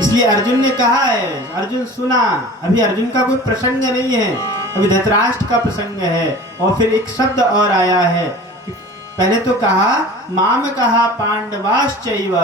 इसलिए अर्जुन ने कहा है, अर्जुन सुना, अभी अर्जुन का कोई प्रसंग नहीं है, अभी धृतराष्ट्र का प्रसंग है। और फिर एक शब्द और आया है कि पहले तो कहा माम कहा पांडवाश्चैव,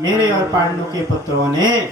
मेरे और पांडु के पुत्रों ने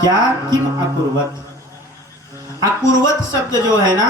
क्या किम अकुर्वत। अकुर्वत शब्द जो है ना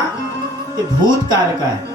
ये भूतकाल का है।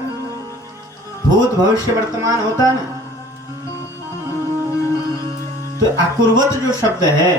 भूत भविष्य वर्तमान होता है ना, तो अकुर्वत जो शब्द है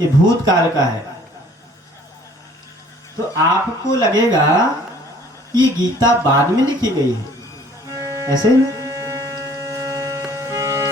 ये भूतकाल का है। तो आपको लगेगा कि गीता बाद में लिखी गई है, ऐसे ही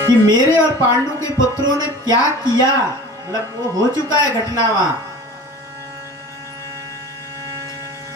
कि मेरे और पांडु के पुत्रों ने क्या किया, मतलब वो हो चुका है घटना। वहां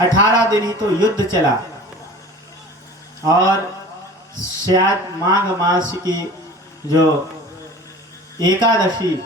18 दिन ही तो युद्ध चला और शायद माघ मास की जो एकादशी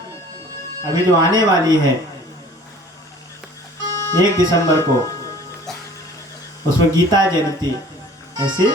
अभी जो आने वाली है 1 दिसंबर को, उसमें गीता जयंती, ऐसे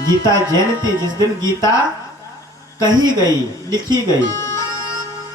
गीता जयंती जिस दिन गीता कही गई, लिखी गई,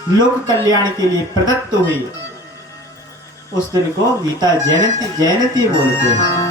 लोक कल्याण के लिए प्रदत्त हुई, उस दिन को गीता जयंती बोलते हैं।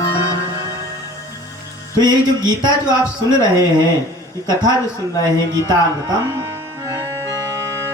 तो ये जो गीता जो आप सुन रहे हैं, ये कथा जो सुन रहे हैं गीतामृतम,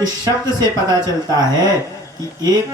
इस शब्द से पता चलता है कि एक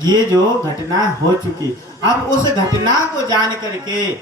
ये जो घटना हो चुकी, अब उस घटना को जान करके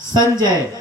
संजय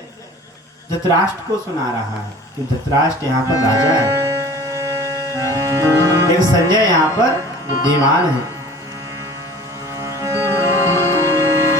धृतराष्ट्र को सुना रहा है कि धृतराष्ट्र यहाँ पर राजा है, लेकिन संजय यहाँ पर बुद्धिमान है।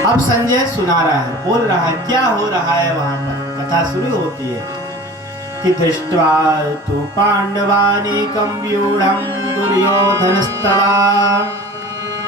अब संजय सुना रहा है, बोल रहा है, क्या हो रहा है वहां पर। कथा शुरू होती है कि दृष्ट्वा तु पांडवानीकं व्यूढ़ं दुर्योधनस्तदा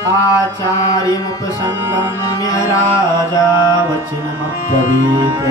आचार्यमुपसंगम्य राजा वचनमब्रवीत्।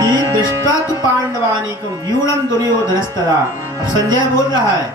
कि दृष्ट्वा तु पांडवानीकं व्यूढ़ं दुर्योधनस्तदा। अब संजय बोल रहा है,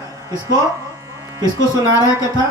किसको सुना रहा है कथा?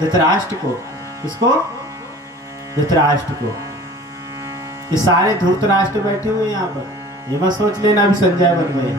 धृतराष्ट्र को। किसको? धृतराष्ट्र को। ये सारे धृतराष्ट्र बैठे हुए यहाँ पर, ये मत सोच लेना अभी संजय बन गए।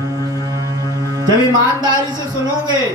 जब ईमानदारी से सुनोगे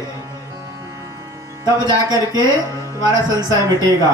तब जाकर के तुम्हारा संशय मिटेगा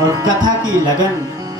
और कथा की लगन,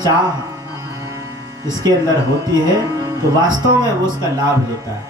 चाह इसके अंदर होती है तो वास्तव में वो उसका लाभ लेता है।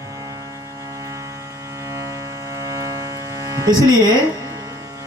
इसलिए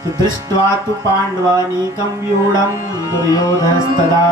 तो दृष्ट्वा तु पांडवानीकं व्यूढ़ं दुर्योधनस्तदा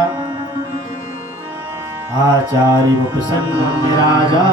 आचार्यमुपसंगम्य राजा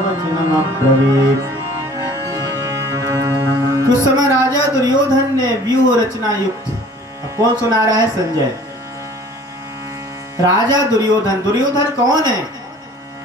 वचनमब्रवीत्। कुछ समय राजा दुर्योधन ने व्यूह रचना युक्त, अब कौन सुना रहा है? संजय। राजा दुर्योधन। दुर्योधन कौन है?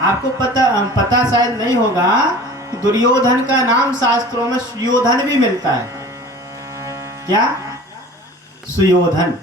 आपको पता शायद नहीं होगा कि दुर्योधन का नाम शास्त्रों में सुयोधन भी मिलता है। क्या? सुयोधन।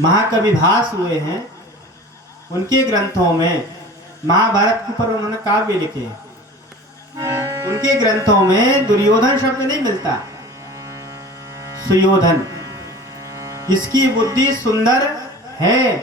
महाकवि भास हुए हैं, उनके ग्रंथों में महाभारत के ऊपर उन्होंने काव्य लिखे हैं। उनके ग्रंथों में दुर्योधन शब्द नहीं मिलता, सुयोधन। जिसकी बुद्धि सुंदर है,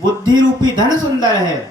बुद्धि रूपी धन सुंदर है,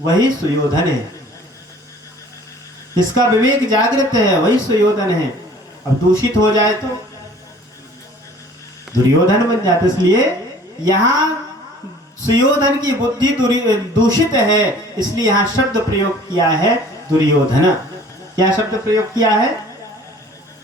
वही सुयोधन है। जिसका विवेक जागृत है वही सुयोधन है। अब दूषित हो जाए तो दुर्योधन बन जाता। इसलिए यहां सुयोधन की बुद्धि दूषित है, इसलिए यहां शब्द प्रयोग किया है दुर्योधन। क्या शब्द प्रयोग किया है?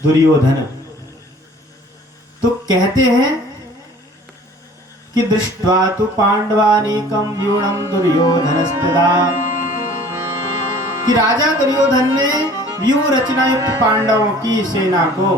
दुर्योधन। तो कहते हैं कि दृष्ट्वा तु पांडवानीकं व्यूढ़ं दुर्योधनस्तदा, कि राजा दुर्योधन ने व्यूह रचना युक्त पांडवों की सेना को,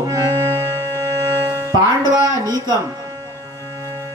पांडवानीकम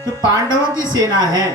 जो पांडवों की सेना है,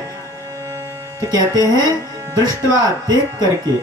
तो कहते हैं दृष्टवा, देख करके।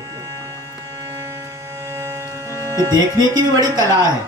ये देखने की भी बड़ी कला है।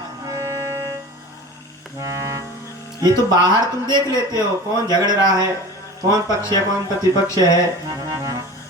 ये तो बाहर तुम देख लेते हो कौन झगड़ रहा है, कौन पक्ष है कौन प्रतिपक्ष है।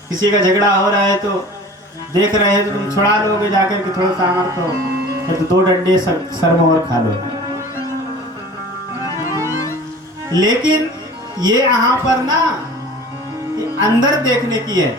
किसी का झगड़ा हो रहा है तो देख रहे हैं तो तुम छुड़ा लोगे जाकर के, थोड़ा सामर्थ्य हो तो 2 डंडे सर में और खा लो। लेकिन ये यहाँ पर ना अंदर देखने की है।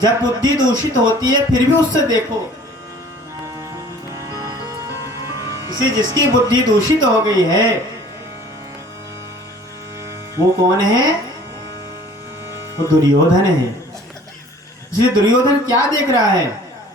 जब बुद्धि दूषित होती है फिर भी उससे देखो। इसी जिसकी बुद्धि दूषित हो गई है वो कौन है? वो दुर्योधन है। इसलिए दुर्योधन क्या देख रहा है?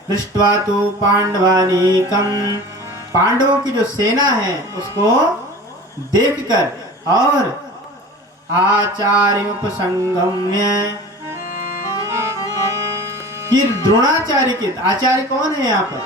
दृष्ट्वा तु पांडवानीकम, पांडवों की जो सेना है उसको देखकर और आचार्योपसंगम्य, कि द्रोणाचार्य के, आचार्य कौन है यहाँ पर?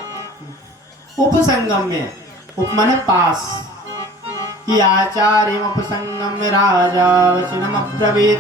उपसंगम्य, उप माने पास, कि आचार्योपसंगम्य राजा वचनम अब्रवीत,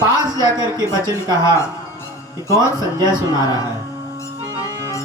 पास जाकर के वचन कहा। कि कौन? संजय सुना रहा है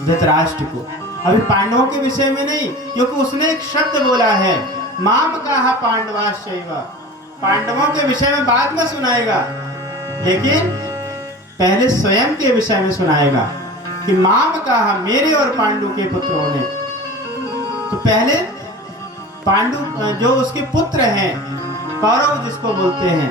धृतराष्ट्र को। अभी पांडवों के विषय में नहीं, क्योंकि उसने एक शब्द बोला है, माम कहा पांडवाश्चैव, पांडवों के विषय में बाद में सुनाएगा, लेकिन पहले स्वयं के विषय में सुनाएगा कि माम कहा, मेरे और पांडु के पुत्रों ने। तो पहले पांडु जो उसके पुत्र हैं, कौरव जिसको बोलते हैं,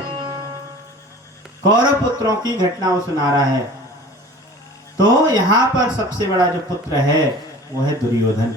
कौरव पुत्रों की घटना वो सुना रहा है। तो यहाँ पर सबसे बड़ा जो पुत्र है वो है दुर्योधन।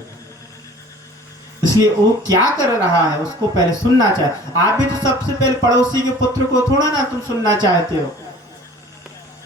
इसलिए वो क्या कर रहा है उसको पहले सुनना चाहते। आप भी तो सबसे पहले पड़ोसी के पुत्र को थोड़ा ना तुम सुनना चाहते हो।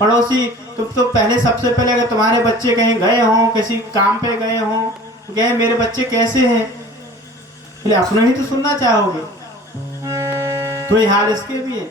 पड़ोसी तुम तो पहले सबसे पहले अगर तुम्हारे बच्चे कहीं गए हों, किसी काम पे गए हों, तो कहे मेरे बच्चे कैसे हैं, पहले अपना ही तो सुनना चाहोगे। तो ये हाल इसके भी है।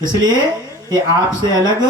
इसलिए ये आपसे अलग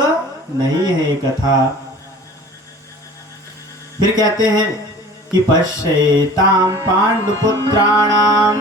नहीं है ये कथा। फिर कहते हैं कि पश्येतां पांडुपुत्राणाम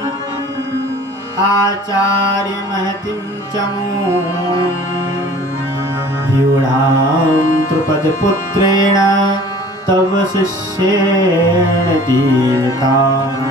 आचार्य महतिं चमूं व्यूढ़ां द्रुपद पुत्रेण तव शिष्येण दीनताम्।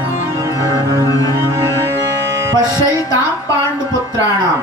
पश्येतां पांडुपुत्राणाम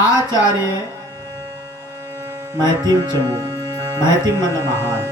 आचार्य महतिम चमू, महतिम मन महान,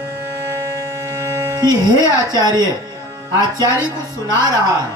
कि हे आचार्य, आचार्य को सुना रहा है।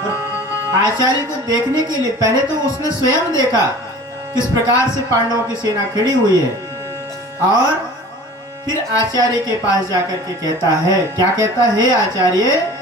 और आचार्य को देखने के लिए पहले तो उसने स्वयं देखा किस प्रकार से पांडवों की सेना खड़ी हुई है, और फिर आचार्य के पास जाकर के कहता है, क्या कहता है? हे आचार्य,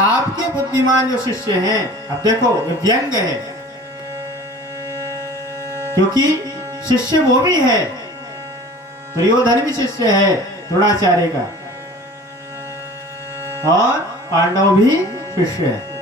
आपके बुद्धिमान जो शिष्य हैं, अब देखो व्यंग है, क्योंकि शिष्य वो भी है, दुर्योधन भी शिष्य है द्रोणाचार्य का, और पांडव भी शिष्य है।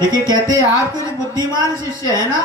लेकिन कहते हैं आपके जो बुद्धिमान शिष्य है ना,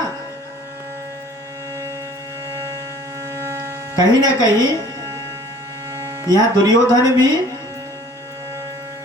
कहीं ना कहीं यहां दुर्योधन भी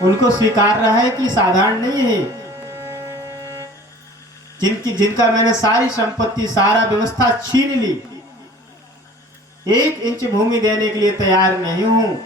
उनको स्वीकार रहा है कि साधारण नहीं है, जिनका मैंने सारी संपत्ति सारा व्यवस्था छीन ली, 1 इंच भूमि देने के लिए तैयार नहीं हूं,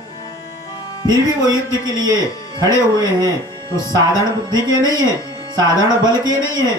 फिर भी वो युद्ध के लिए खड़े हुए हैं। तो साधारण बुद्धि के नहीं है, साधारण बल के नहीं है,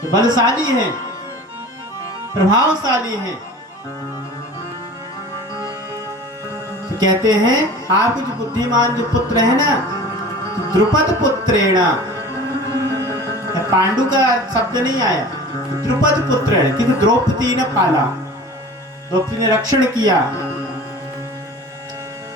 तो बलशाली हैं, प्रभावशाली हैं। तो कहते हैं आपके जो बुद्धिमान जो पुत्र है ना, द्रुपद पुत्रेण, पांडु का शब्द नहीं आया, द्रुपद पुत्र है, क्योंकि द्रौपदी ने पाला, द्रौपदी ने रक्षण किया,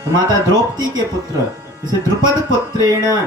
तो माता द्रौपदी के पुत्र, इसे द्रुपद पुत्रेण,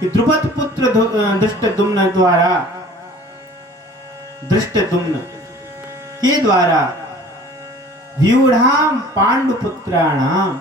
कि द्रुपद पुत्र धृष्टद्युम्न द्वारा, धृष्टद्युम्न के द्वारा व्यूढ़ाम पांडुपुत्राणाम,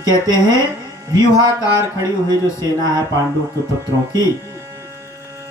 कहते हैं व्यूहाकार खड़ी हुई जो सेना है पांडु के पुत्रों की।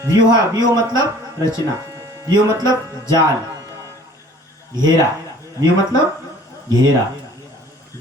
व्यूहा, व्यूह मतलब रचना, व्यूह मतलब जाल, घेरा, व्यूह मतलब घेरा,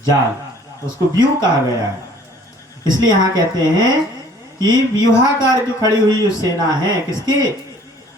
जाल, उसको व्यूह कहा गया है। इसलिए यहां कहते हैं कि व्यूहाकार जो खड़ी हुई जो सेना है किसकी,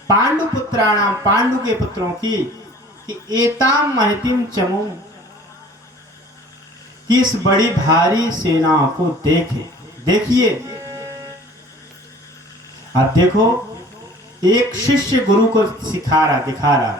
पांडु पुत्राणाम, पांडु के पुत्रों की, कि एताम महतिम चमू, कि इस बड़ी भारी सेना को देखिए। आप देखो, एक शिष्य गुरु को दिखा रहा,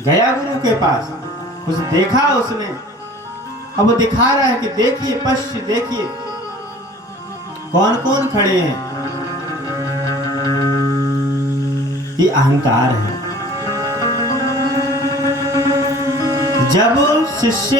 गया गुरु के पास, कुछ देखा उसने, अब वो दिखा रहा है कि देखिए, पश्च देखिए कौन कौन खड़े हैं। ये अहंकार है। जब शिष्य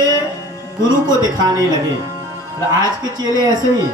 गुरु को दिखाने लगे, और आज के चेले ऐसे ही,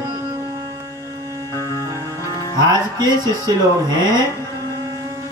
आज के शिष्य लोग हैं,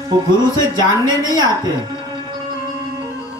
वो गुरु से जानने नहीं आते,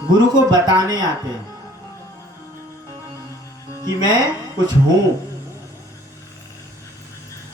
गुरु को बताने आते हैं कि मैं कुछ हूं,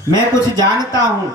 मैं कुछ जानता हूं।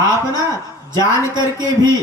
आप ना जान करके भी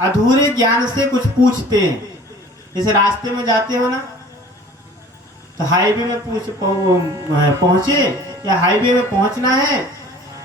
अधूरे ज्ञान से कुछ पूछते हैं। जैसे रास्ते में जाते हो ना, तो हाईवे में पहुंचे या हाईवे में पहुंचना है,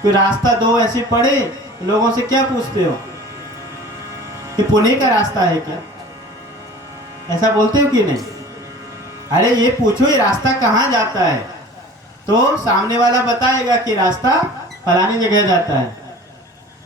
तो रास्ता दो ऐसे पड़े, लोगों से क्या पूछते हो कि पुणे का रास्ता है क्या? ऐसा बोलते हो कि नहीं? अरे ये पूछो, ये रास्ता कहाँ जाता है, तो सामने वाला बताएगा कि रास्ता फलानी जगह जाता है।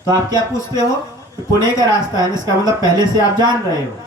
तो आप क्या पूछते हो कि पुणे का रास्ता है, जिसका मतलब पहले से आप जान रहे हो,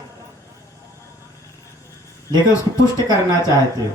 लेकिन उसको पुष्ट करना चाहते हो,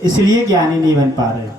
इसलिए ज्ञानी नहीं बन पा रहे हो।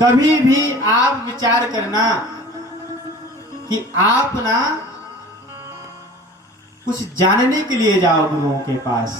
कभी भी आप विचार करना कि आप ना कुछ जानने के लिए जाओ गुरुओं के पास,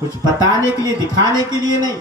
कुछ बताने के लिए, दिखाने के लिए नहीं।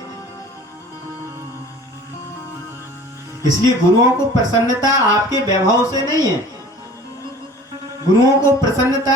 इसलिए गुरुओं को प्रसन्नता आपके वैभव से नहीं है, गुरुओं को प्रसन्नता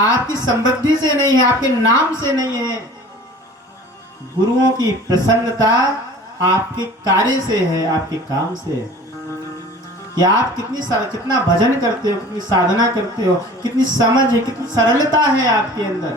आपकी समृद्धि से नहीं है, आपके नाम से नहीं है। गुरुओं की प्रसन्नता आपके कार्य से है, आपके काम से है। कि आप कितना भजन करते हो, कितनी साधना करते हो, कितनी समझ है, कितनी सरलता है आपके अंदर,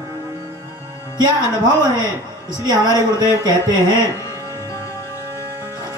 क्या अनुभव है। इसलिए हमारे गुरुदेव कहते हैं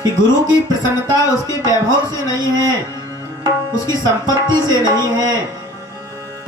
कि गुरु की प्रसन्नता उसके वैभव से नहीं है, उसकी संपत्ति से नहीं है,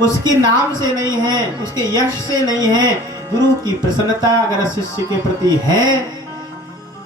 उसके नाम से नहीं है, उसके यश से नहीं है। गुरु की प्रसन्नता अगर शिष्य के प्रति है,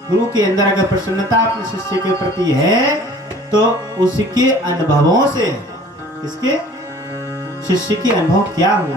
गुरु के अंदर अगर प्रसन्नता अपने शिष्य के प्रति है, तो उसके अनुभवों से, इसके शिष्य के अनुभव क्या हुए।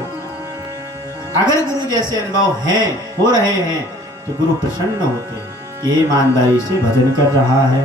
अगर गुरु जैसे अनुभव हैं, हो रहे हैं, तो गुरु प्रसन्न होते हैं, ये ईमानदारी से भजन कर रहा है।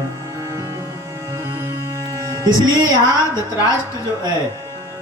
इसलिए यहाँ धृतराष्ट्र जो है,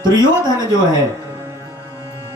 दुर्योधन जो है,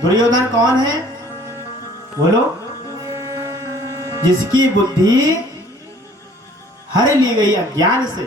दुर्योधन कौन है बोलो? जिसकी बुद्धि हर ली गई अज्ञान से।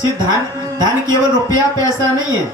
धन केवल रुपया पैसा नहीं है,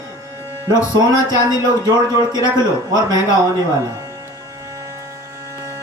लोग सोना चांदी लोग जोड़ जोड़ के रख लो और महंगा होने वाला है।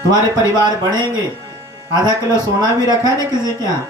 तुम्हारे परिवार बढ़ेंगे, आधा किलो सोना भी रखा है ना किसी के यहाँ,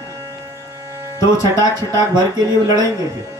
तो छटाक छटाक भर के लिए लड़ेंगे। फिर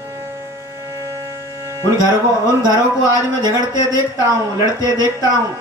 उन घरों को आज मैं झगड़ते देखता हूँ, लड़ते देखता हूँ।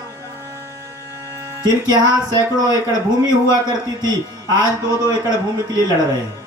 जिनके यहाँ सैकड़ों एकड़ भूमि हुआ करती थी, आज 2-2 एकड़ भूमि के लिए लड़ रहे हैं।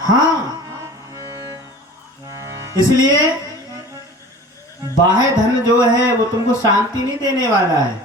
हाँ, इसलिए बाह्य धन जो है वो तुमको शांति नहीं देने वाला है,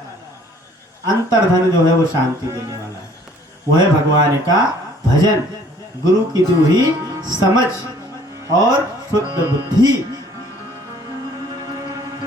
अंतर धन जो है वो शांति देने वाला है। वो है भगवान का भजन, गुरु की दी हुई समझ और शुद्ध बुद्धि।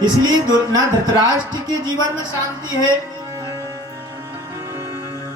इसलिए ना धृतराष्ट्र के जीवन में शांति है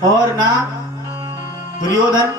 और ना दुर्योधन।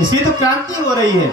इसलिए तो क्रांति हो रही है,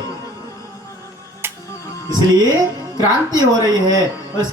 इसलिए क्रांति हो रही है, और इस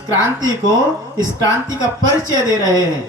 क्रांति का परिचय दे रहे हैं।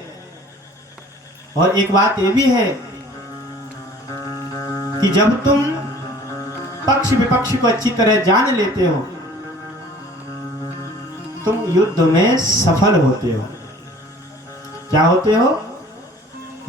और एक बात ये भी है कि जब तुम पक्ष विपक्ष को अच्छी तरह जान लेते हो, तुम युद्ध में सफल होते हो। क्या होते हो?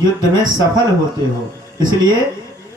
युद्ध में सफल होते हो। इसलिए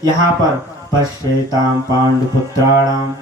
यहाँ पर पश्येताम पांडुपुत्राणाम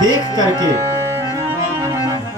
देख करके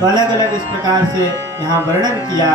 अलग अलग इस प्रकार से यहाँ वर्णन किया।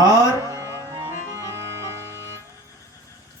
और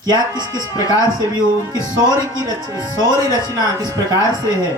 क्या किस किस प्रकार से भी उनकी शौर्य रचना किस प्रकार से है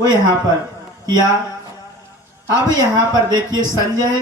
वो यहाँ पर किया। अब यहाँ पर देखिए संजय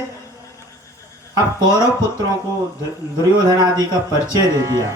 अब कौरव पुत्रों को दुर्योधन आदि का परिचय दे दिया।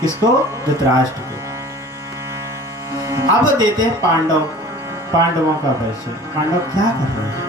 किसको? धृतराष्ट्र को। अब देते हैं पांडवों का परिचय। पांडव क्या कर रहे हैं?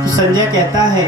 तो संजय कहता है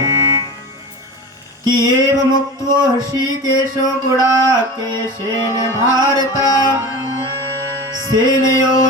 कि एव मुक्तो ऋषिकेशो गुडाकेशेन भारता सेनयोरुभयोर्मध्ये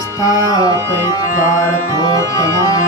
स्थापयित्वा रथोत्तमम्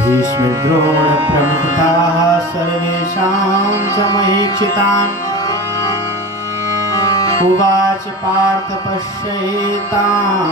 भीष्मद्रोण प्रमुखताः सर्वेषां समहीक्षिताम् उवाच पार्थ पश्येताम्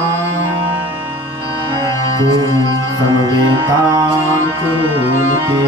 समवेतान् कुरुनिति।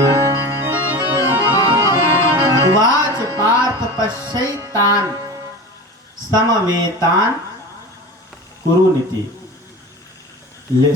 उवाच पार्थ पश्येतान् समवेतान् कुरुनिति।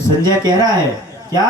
संजय कह रहा है क्या?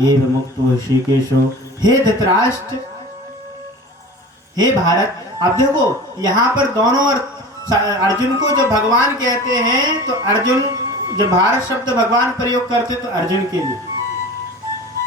एव मुक्तो ऋषिकेशो, हे धृतराष्ट्र, हे भारत। अब देखो यहाँ पर दोनों अर्जुन को जब भगवान कहते हैं तो अर्जुन, जब भारत शब्द भगवान प्रयोग करते तो अर्जुन के लिए,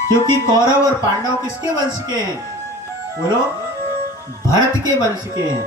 क्योंकि कौरव और पांडव किसके वंश के हैं? बोलो, भरत के वंश के हैं,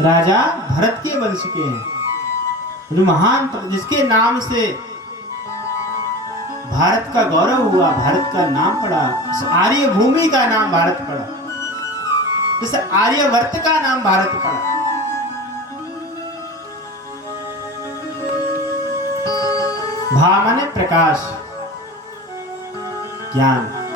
राजा भरत के वंश के हैं, जो महान, जिसके नाम से भारत का गौरव हुआ, भारत का नाम पड़ा, आर्य भूमि का नाम भारत पड़ा, जैसे आर्यवर्त का नाम भारत पड़ा। भा माने प्रकाश, ज्ञान,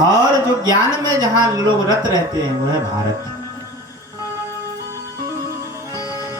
और जो ज्ञान में जहां लोग रत रहते हैं वो है भारत।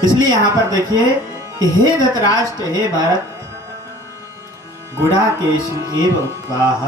इसलिए यहां पर देखिए कि हे धृतराष्ट्र, हे भारत, गुडाकेश एव उक्ताः,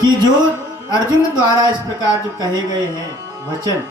कि जो अर्जुन द्वारा इस प्रकार जो कहे गए हैं वचन,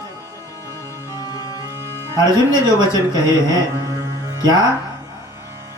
अर्जुन ने जो वचन कहे हैं क्या?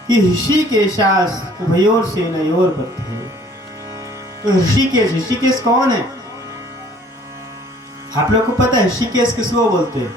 कि ऋषिकेशास उभयोर सेनयोर बद्धे। तो ऋषिकेश कौन है? आप लोग को पता है ऋषिकेश किसको बोलते हैं?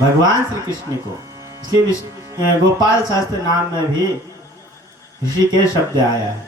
भगवान श्री कृष्ण को। इसलिए गोपाल शास्त्र नाम में भी ऋषिकेश शब्द आया है,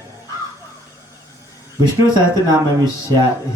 विष्णु सहस्त्र नाम में भी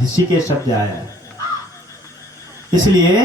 ऋषिकेश शब्द आया है। इसलिए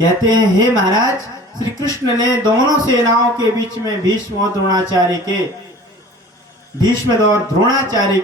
कहते हैं हे महाराज, श्री कृष्ण ने दोनों सेनाओं के बीच में भीष्म और द्रोणाचार्य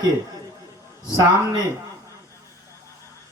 के सामने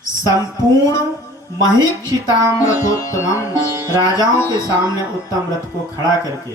संपूर्ण महीक्षिताम रथोत्तमम, राजाओं के सामने उत्तम रथ को खड़ा करके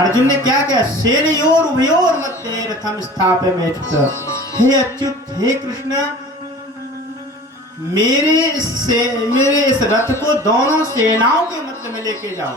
अर्जुन ने क्या कहा? सेनयोर उभयोर मध्ये रथम स्थापयमेत्। हे अच्युत, हे कृष्ण, मेरे इस रथ को दोनों सेनाओं के मध्य में लेके जाओ।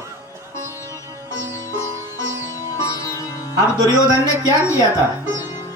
अब दुर्योधन ने क्या किया था?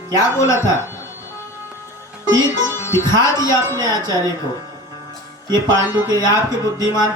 क्या बोला था? कि दिखा दिया अपने आचार्य को, ये पांडु के, आपके बुद्धिमान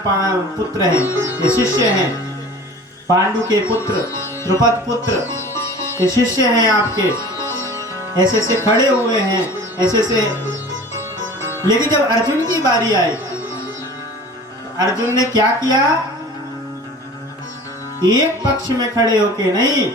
पुत्र हैं, ये शिष्य हैं, पांडु के पुत्र, द्रुपद पुत्र, ये शिष्य हैं आपके, ऐसे ऐसे खड़े हुए हैं, ऐसे ऐसे। लेकिन जब अर्जुन की बारी आई, अर्जुन ने क्या किया? एक पक्ष में खड़े होके नहीं,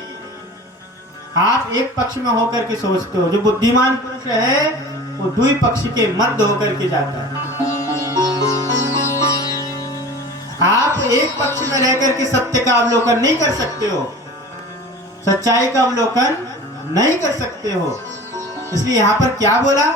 आप एक पक्ष में होकर के सोचते हो, जो बुद्धिमान पुरुष है वो दुई पक्ष के मध्य होकर के जाता है। आप एक पक्ष में रहकर के सत्य का अवलोकन नहीं कर सकते हो, सच्चाई का अवलोकन नहीं कर सकते हो। इसलिए यहां पर क्या बोला?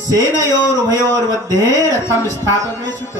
सेनयोर उभयोर मध्ये रथम स्थापयमेत्।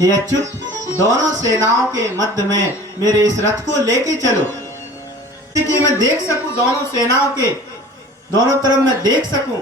हे अच्युत, दोनों सेनाओं के मध्य में मेरे इस रथ को लेके चलो, कि मैं देख सकूं, दोनों सेनाओं के दोनों तरफ मैं देख सकूं।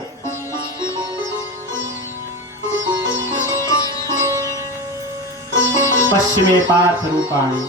पश्चिमे पार्थ रूपाणी,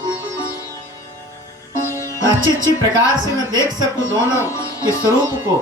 अच्छी अच्छी प्रकार से मैं देख सकूं दोनों के स्वरूप को।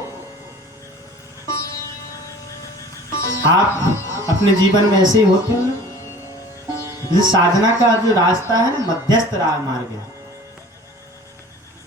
आप अपने जीवन में ऐसे ही होते हो ना, साधना का जो रास्ता है ना, मध्यस्थ मार्ग है,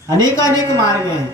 अनेकानेक मार्ग हैं,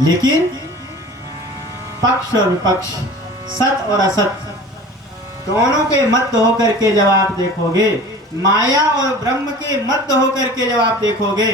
लेकिन पक्ष और विपक्ष, सत और असत दोनों के मध्य होकर के जब आप देखोगे, माया और ब्रह्म के मध्य होकर के जब आप देखोगे,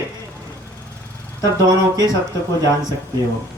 तब दोनों के सत्य को जान सकते हो।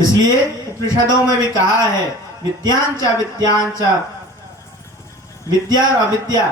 इसलिए उपनिषदों में भी कहा है, विद्यांचा विद्यांचा, विद्या और अविद्या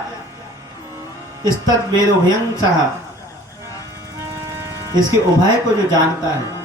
स्तद वेदोभयं सह, इसके उभय को जो जानता है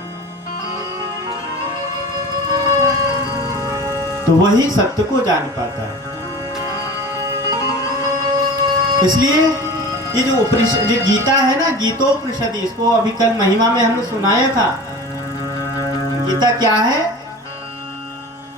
तो वही सत्य को जान पाता है। इसलिए ये जो उपनिषद, जो गीता है ना, गीतोपनिषद, इसको अभी कल महिमा में हमने सुनाया था। गीता क्या है?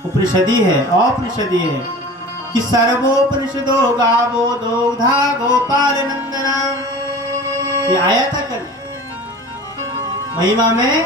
उपनिषदी है, औपनिषदी है कि सर्वोपनिषदो गावो दोग्धा गोपाल नंदना, ये आया था कल महिमा में।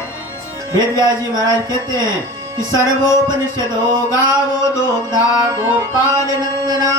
वेद व्यास जी महाराज कहते हैं कि सर्वोपनिषदो गावो दोग्धा गोपाल नंदना,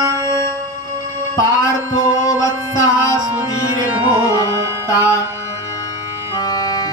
पार्थो वत्सा सुधीर भोक्ता,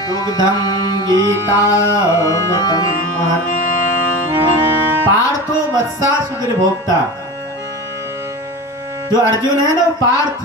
दुग्धम गीतामृतम महत्। पार्थो वत्सा सुधीर भोक्ता, जो अर्जुन है ना, पार्थ,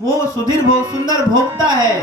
वो सुधीर सुंदर भोक्ता है,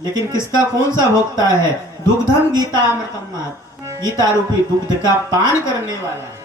लेकिन किसका, कौन सा भोक्ता है? दुग्धम गीतामृतम महत्, गीता रूपी दुग्ध का पान करने वाला है।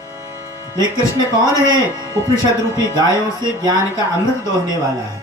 लेकिन कृष्ण कौन है? उपनिषद रूपी गायों से ज्ञान का अमृत दोहने वाला है।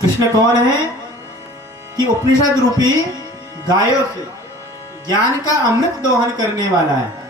कृष्ण कौन है कि उपनिषद रूपी गायों से ज्ञान का अमृत दोहन करने वाला है।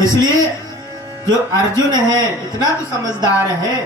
इसलिए जो अर्जुन है इतना तो समझदार है।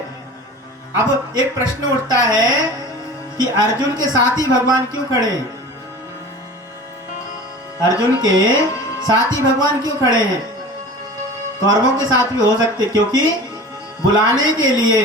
अब एक प्रश्न उठता है कि अर्जुन के साथ ही भगवान क्यों खड़े हैं? अर्जुन के साथ ही भगवान क्यों खड़े हैं? कौरवों के साथ भी हो सकते, क्योंकि बुलाने के लिए,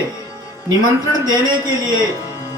निमंत्रण देने के लिए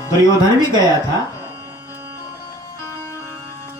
दुर्योधन भी गया था।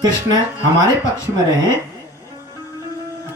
कृष्ण हमारे पक्ष में रहे,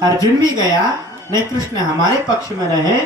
अर्जुन भी गया, नहीं कृष्ण हमारे पक्ष में रहे।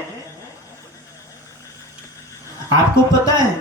आपको पता है,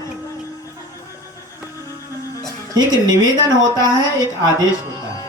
एक निवेदन होता है, एक आदेश होता है।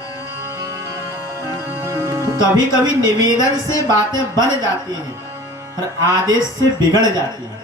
तो कभी कभी निवेदन से बातें बन जाती हैं और आदेश से बिगड़ जाती हैं।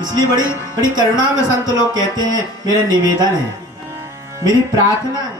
इसलिए बड़ी बड़ी करुणा में संत लोग कहते हैं, मेरा निवेदन है, मेरी प्रार्थना है।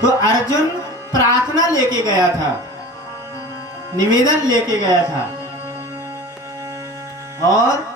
तो अर्जुन प्रार्थना लेके गया था, निवेदन लेके गया था, और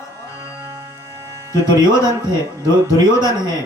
जो दुर्योधन है,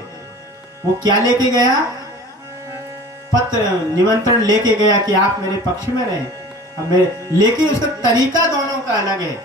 वो क्या लेके गया? पत्र, निमंत्रण लेके गया कि आप मेरे पक्ष में रहें। अब मेरे, लेकिन उसका तरीका दोनों का अलग है।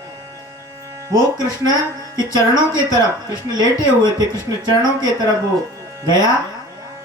वो कृष्ण के चरणों की तरफ, कृष्ण लेटे हुए थे, कृष्ण चरणों की तरफ वो गया,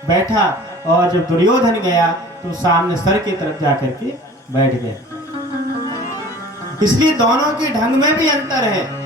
बैठा, और जब दुर्योधन गया तो सामने सर की तरफ जाकर के बैठ गया। इसलिए दोनों के ढंग में भी अंतर है।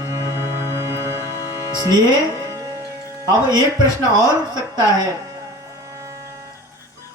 इसलिए अब एक प्रश्न और उठ सकता है,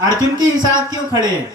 अर्जुन के साथ क्यों खड़े हैं?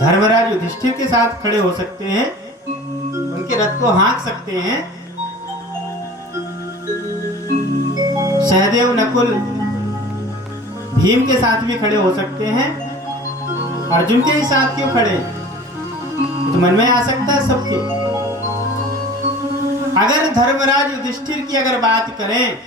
धर्मराज युधिष्ठिर के साथ खड़े हो सकते हैं, उनके रथ को हाँक सकते हैं। सहदेव, नकुल, भीम के साथ भी खड़े हो सकते हैं। अर्जुन के ही साथ क्यों खड़े? तो मन में आ सकता है सबके। अगर धर्मराज युधिष्ठिर की अगर बात करें,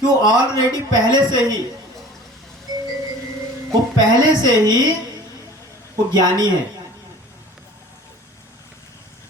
क्यों ऑलरेडी पहले से ही वो ज्ञानी है।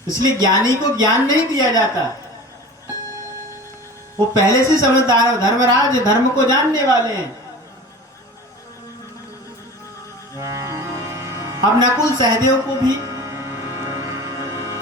इसलिए ज्ञानी को ज्ञान नहीं दिया जाता, वो पहले से समझदार है। धर्मराज धर्म को जानने वाले हैं। अब नकुल सहदेव को भी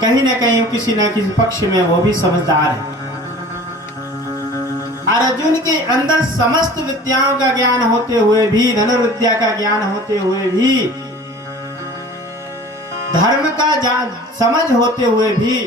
कहीं ना कहीं किसी न किसी पक्ष में वो भी समझदार है। अर्जुन के अंदर समस्त विद्याओं का ज्ञान होते हुए भी, धनुर्विद्या का ज्ञान होते हुए भी, धर्म का समझ होते हुए भी,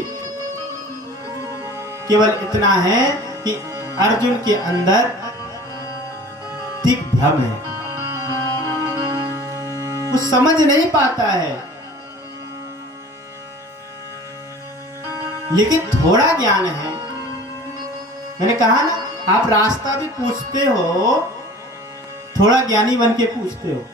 केवल इतना है कि अर्जुन के अंदर दिग्भ्रम है। वो समझ नहीं पाता है। लेकिन थोड़ा ज्ञान है, मैंने कहा ना, आप रास्ता भी पूछते हो, थोड़ा ज्ञानी बन के पूछते हो।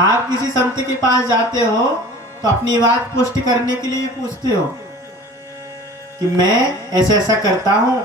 आप किसी संत के पास जाते हो तो अपनी बात पुष्ट करने के लिए पूछते हो कि मैं ऐसा ऐसा करता हूं,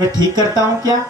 मैं ठीक करता हूं क्या?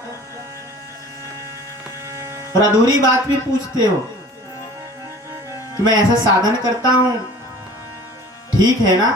और अधूरी बात भी पूछते हो कि मैं ऐसा साधन करता हूं, ठीक है ना?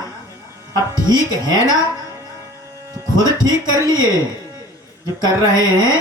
अब ठीक है ना तो खुद ठीक कर लिए। जो कर रहे हैं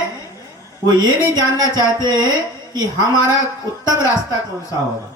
वो ये नहीं जानना चाहते हैं कि हमारा उत्तम रास्ता कौन सा होगा।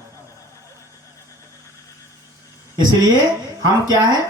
इसलिए हम क्या है,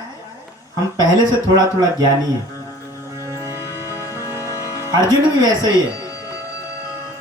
हम पहले से थोड़ा थोड़ा ज्ञानी है। अर्जुन भी वैसे ही है,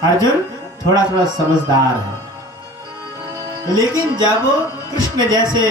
अर्जुन थोड़ा थोड़ा समझदार है। लेकिन जब कृष्ण जैसे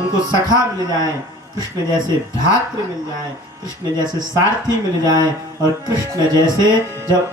उनको सखा मिल जाए, कृष्ण जैसे भ्रातृ मिल जाए, कृष्ण जैसे सारथी मिल जाए, और कृष्ण जैसे जब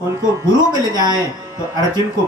उनको गुरु मिल जाए, तो अर्जुन को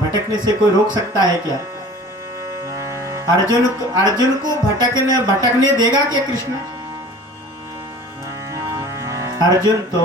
भटकने से कोई रोक सकता है क्या? अर्जुन को भटकने देगा क्या कृष्ण? अर्जुन तो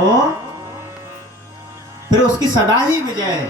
फिर उसकी सदा ही विजय है।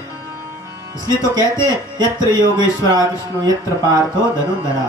इसलिए तो कहते हैं यत्र योगेश्वरा कृष्णो यत्र पार्थो धनुर्धरा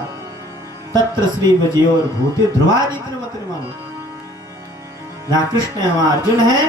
तत्र श्री विजयोर भूति ध्रुवादि त्रिमतिर्मनो। जहाँ कृष्ण है वहाँ अर्जुन है,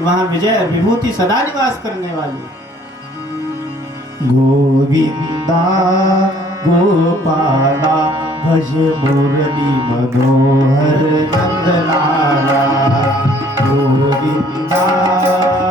वहाँ विजय और विभूति सदा निवास करने वाली है। गोविंदा गोपाला भज मुरली मनोहर नंदलाला। गोविंदा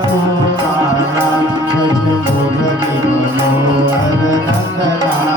गोपाला भज मुरली मनोहर नंदलाला।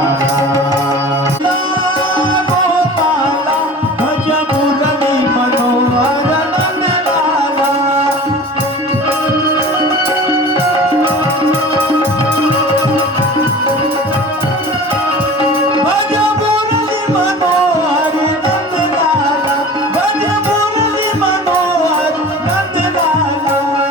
गोपाला भज मुरली मनोहर नंदलाला।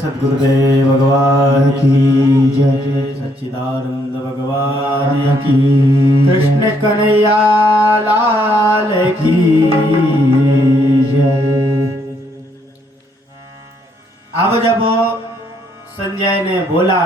सद्गुरुदेव भगवान की जय, सच्चिदानंद भगवान की, कृष्ण कन्हैया लाल की जय। अब जब संजय ने बोला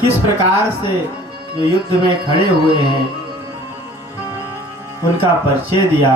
किस प्रकार से जो युद्ध में खड़े हुए हैं उनका परिचय दिया,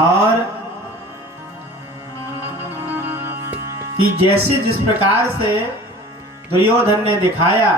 और कि जैसे जिस प्रकार से दुर्योधन ने दिखाया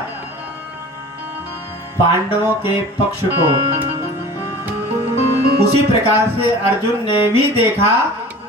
पांडवों के पक्ष को, उसी प्रकार से अर्जुन ने भी देखा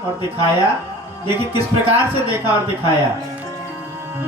और दिखाया। लेकिन किस प्रकार से देखा और दिखाया?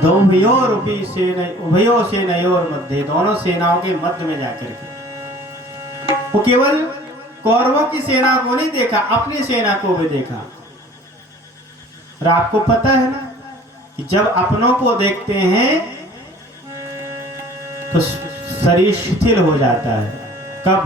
उभयो सेनयोर मध्य, दोनों सेनाओं के मध्य में जाकर के। वो केवल कौरवों की सेना को नहीं देखा, अपनी सेना को भी देखा। और आपको पता है ना कि जब अपनों को देखते हैं तो शरीर शिथिल हो जाता है। कब?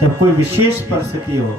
जब कोई विशेष परिस्थिति हो।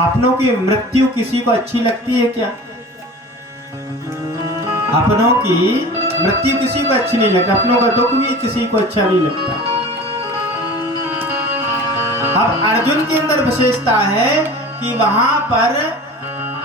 अपनों की मृत्यु किसी को अच्छी लगती है क्या? अपनों की मृत्यु किसी को अच्छी नहीं लगती, अपनों का दुख भी किसी को अच्छा नहीं लगता। अब अर्जुन के अंदर विशेषता है कि वहां पर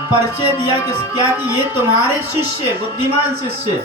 परिचय दिया क्या कि ये तुम्हारे शिष्य, बुद्धिमान शिष्य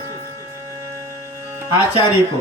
आचार्य को।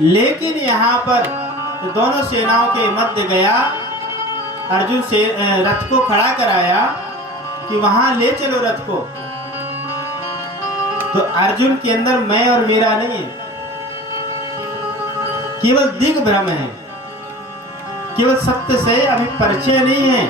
लेकिन यहाँ पर तो दोनों सेनाओं के मध्य गया, अर्जुन से रथ को खड़ा कराया कि वहां ले चलो रथ को। तो अर्जुन के अंदर मैं और मेरा नहीं है, केवल दिग्भ्रम है, केवल सत्य से अभी परिचय नहीं है।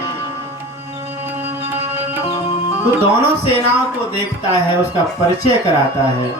तो दोनों सेनाओं को देखता है, उसका परिचय कराता है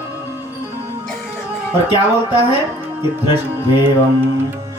और क्या बोलता है कि दृष्टेवं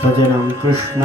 स्वजनं कृष्ण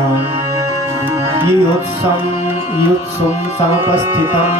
युत्सुं समुपस्थितं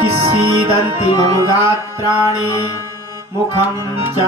किसीदन्ति मम गात्राणि मुखं च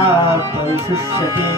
परिशुष्यते।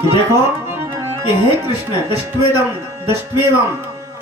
कि देखो कि हे कृष्ण, दृष्टेवं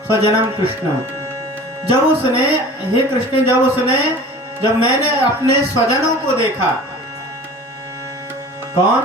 स्वजनं कृष्ण, हे कृष्ण जब मैंने अपने स्वजनों को देखा, कौन?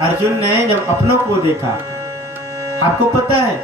अर्जुन ने जब अपनों को देखा। आपको पता है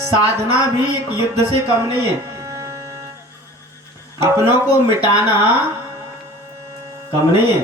साधना भी एक युद्ध से कम नहीं है, अपनों को मिटाना कम नहीं है।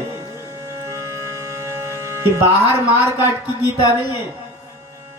कि बाहर मार काट की गीता नहीं है,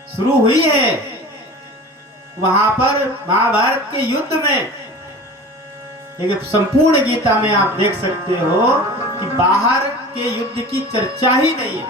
शुरू हुई है वहां पर महाभारत के युद्ध में। लेकिन संपूर्ण गीता में आप देख सकते हो कि बाहर के युद्ध की चर्चा ही नहीं है,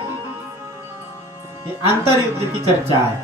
ये अंतर युद्ध की चर्चा है,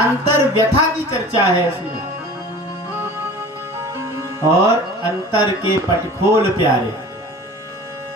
अंतर व्यथा की चर्चा है इसमें। और अंतर के पट खोल प्यारे,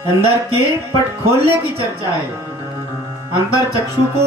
अंदर के पट खोलने की चर्चा है, अंतर चक्षु को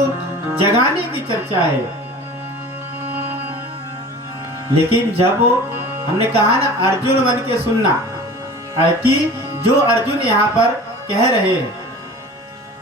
जगाने की चर्चा है। लेकिन जब हमने कहा ना अर्जुन बन के सुनना, कि जो अर्जुन यहाँ पर कह रहे हैं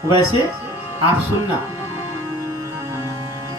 वैसे आप सुनना।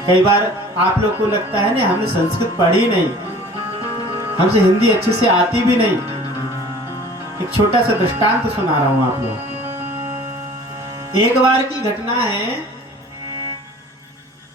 कई बार आप लोग को लगता है ना हमने संस्कृत पढ़ी नहीं, हमसे हिंदी अच्छे से आती भी नहीं। एक छोटा सा दृष्टांत सुना रहा हूं आप लोग। एक बार की घटना है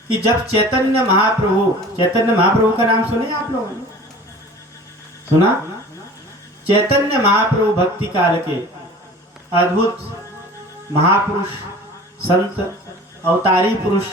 कि जब चैतन्य महाप्रभु का नाम सुने आप लोगों ने? सुना? चैतन्य महाप्रभु भक्ति काल के अद्भुत महापुरुष, संत, अवतारी पुरुष,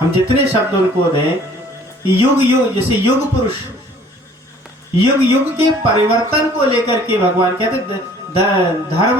हम जितने शब्द उनको दें, युग जैसे युग पुरुष, युग के परिवर्तन को लेकर के भगवान कहते धर्म,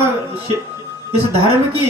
इस धर्म की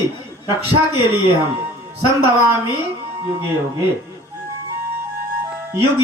रक्षा के लिए हम संभवामि युगे युगे,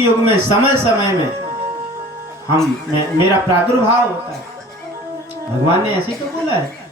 युग में समय में मेरा प्रादुर्भाव होता है। भगवान ने ऐसे तो बोला है।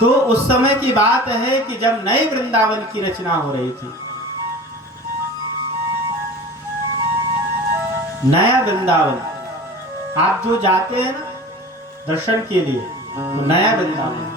तो उस समय की बात है कि जब नए वृंदावन की रचना हो रही थी, नया वृंदावन, आप जो जाते हैं ना दर्शन के लिए, तो नया वृंदावन।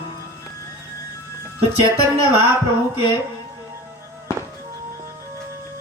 तो चैतन्य महाप्रभु के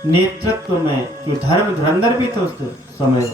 नेतृत्व में, जो धर्म धुरंधर भी थे उस समय,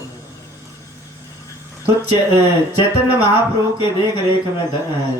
तो चैतन्य महाप्रभु के देख रेख में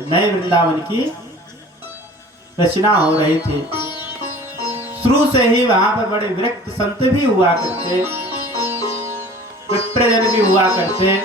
नए वृंदावन की रचना हो रही थी। शुरू से ही वहां पर बड़े विरक्त संत भी हुआ करते, विप्रजन भी हुआ करते।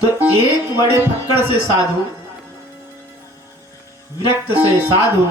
तो एक बड़े फक्कड़ से साधु, विरक्त से साधु,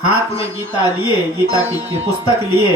हाथ में गीता लिए, गीता की पुस्तक लिए,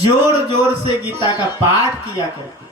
जोर से गीता का पाठ किया करते।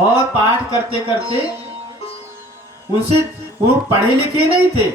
और पाठ करते करते उनसे, वो पढ़े लिखे नहीं थे,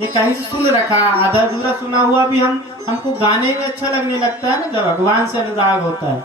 ये कहीं से सुन रखा, आधा अधूरा सुना हुआ भी हमको गाने में अच्छा लगने लगता है ना, जब भगवान से अनुराग होता है।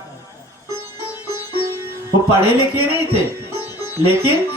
वो पढ़े लिखे नहीं थे, लेकिन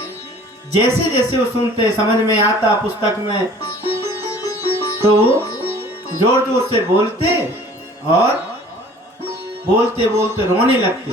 जैसे जैसे वो सुनते, समझ में आता पुस्तक में, तो जोर से बोलते और बोलते रोने लगते,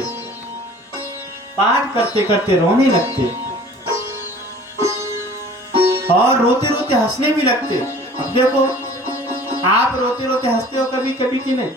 पाठ करते करते रोने लगते और रोते रोते हंसने भी लगते। अब देखो, आप रोते रोते हंसते हो कभी कभी कि नहीं?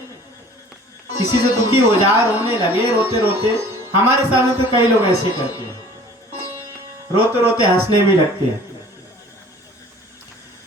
किसी से दुखी हो जा, रोने लगे रोते रोते, हमारे सामने तो कई लोग ऐसे करते हैं, रोते रोते हंसने भी लगते हैं।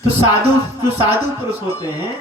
तो जो साधु पुरुष होते हैं,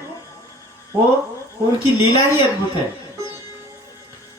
वो उनकी लीला ही अद्भुत है।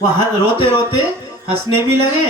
वह रोते रोते हंसने भी लगे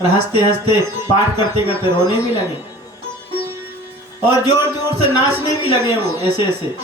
और हंसते हंसते पाठ करते करते रोने भी लगे और जोर जोर से नाचने भी लगे वो ऐसे ऐसे।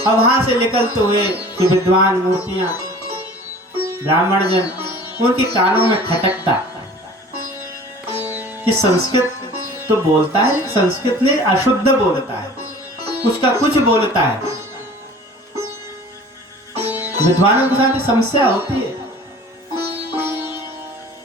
अब वहां से निकलते हुए कि विद्वान मूर्तियां ब्राह्मण जन उनके कानों में खटकता कि संस्कृत तो बोलता है, संस्कृत में अशुद्ध बोलता है, कुछ का कुछ बोलता है। विद्वानों के साथ समस्या होती है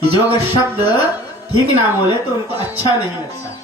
कि जो अगर शब्द ठीक ना बोले तो उनको अच्छा नहीं लगता,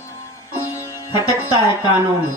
खटकता है कानों में।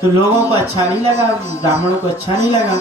तो लोगों को अच्छा नहीं लगा, ब्राह्मणों को अच्छा नहीं लगा।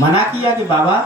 मना किया कि बाबा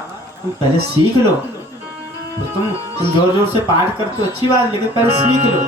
तुम पहले सीख लो, तो तुम जोर जोर से पाठ करते हो अच्छी बात, लेकिन पहले सीख लो।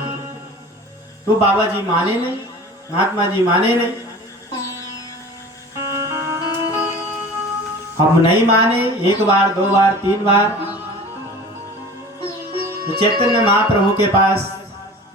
तो बाबा जी माने नहीं, महात्मा जी माने नहीं। अब नहीं माने, एक बार दो बार तीन बार तो चैतन्य महाप्रभु के पास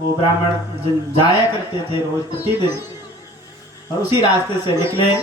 वो ब्राह्मण जाया करते थे रोज प्रतिदिन, और उसी रास्ते से निकले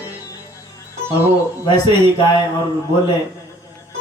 और वो वैसे ही गाए और बोले,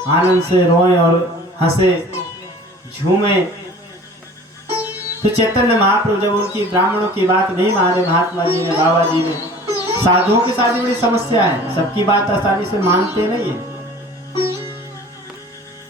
आनंद से रोए और हंसे झूमे। तो चैतन्य महाप्रभु जब उनकी ब्राह्मणों की बात नहीं माने महात्मा जी ने, बाबा जी ने, साधुओं के साथ बड़ी समस्या है, सबकी बात आसानी से मानते नहीं है।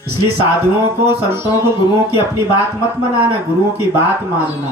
इसलिए साधुओं को, संतों को, गुरुओं की अपनी बात मत मानना, गुरुओं की बात मानना,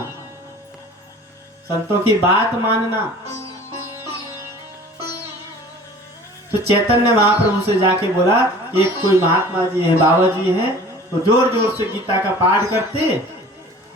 संतों की बात मानना। तो चैतन्य महाप्रभु से जाके बोला, एक कोई महात्मा जी हैं, बाबा जी हैं, तो जोर जोर से गीता का पाठ करते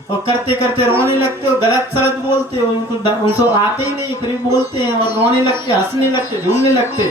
और करते करते रोने लगते हो, गलत सलत बोलते हो, उनको आते ही नहीं, फिर बोलते हैं और रोने लगते, हंसने लगते, झूमने लगते।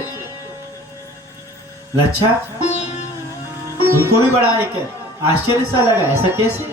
अच्छा, उनको भी बड़ा एक आश्चर्य सा लगा, ऐसा कैसे?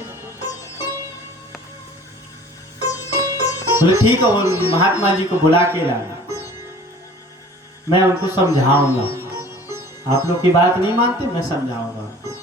बोले ठीक है, वो महात्मा जी को बुला के लाना, मैं उनको समझाऊंगा। आप लोग की बात नहीं मानते, मैं समझाऊंगा।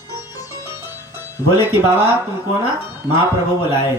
बोले कि बाबा तुमको ना महाप्रभु बुलाए।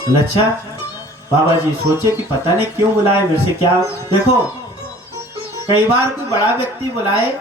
बोले अच्छा। बाबा जी सोचे कि पता नहीं क्यों बुलाए, मेरे से क्या। देखो कई बार कोई बड़ा व्यक्ति बुलाए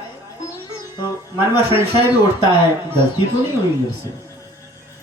तो मन में संशय भी उठता है कि गलती तो नहीं हुई मेरे से,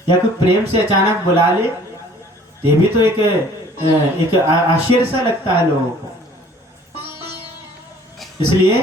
या कोई प्रेम से अचानक बुला ले, ये भी तो एक आश्चर्य सा लगता है लोगों को। इसलिए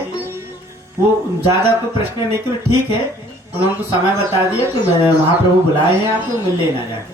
वो ज्यादा कोई प्रश्न नहीं किया, ठीक है, उन्होंने उनको समय बता दिया कि मैंने महाप्रभु बुलाए हैं आपको, मिल लेना जाके।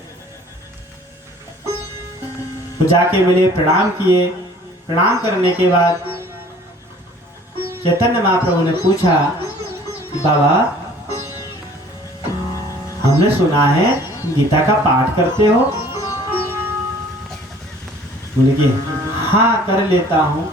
तो जाके मिले, प्रणाम किए। प्रणाम करने के बाद चैतन्य महाप्रभु ने पूछा कि बाबा हमने सुना है गीता का पाठ करते हो। बोले कि हाँ कर लेता हूँ,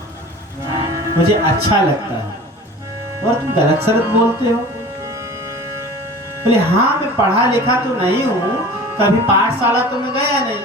मुझे अच्छा लगता है। और तुम गलत सलत बोलते हो। बोले हाँ मैं पढ़ा लिखा तो नहीं हूँ, कभी पाठशाला तो मैं गया नहीं,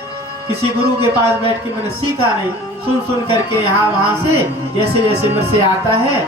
किसी गुरु के पास बैठ के मैंने सीखा नहीं, सुन सुन करके यहाँ वहाँ से जैसे जैसे मेरे से आता है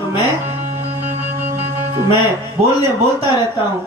तो मैं बोलता रहता हूँ।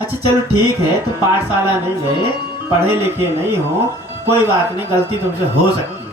अच्छा चलो ठीक है, तो पाठशाला नहीं गए, पढ़े लिखे नहीं हो, कोई बात नहीं, गलती तुमसे हो सकती है।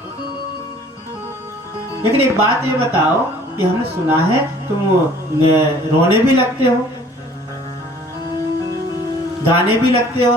लेकिन एक बात ये बताओ कि हमने सुना है तुम रोने भी लगते हो, गाने भी लगते हो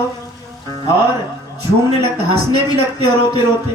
और झूमने लगते, हंसने भी लगते हो रोते रोते।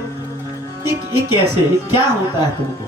ये कैसे, ये क्या होता है तुमको?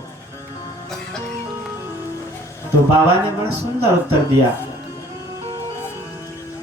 तो बाबा ने बड़ा सुंदर उत्तर दिया,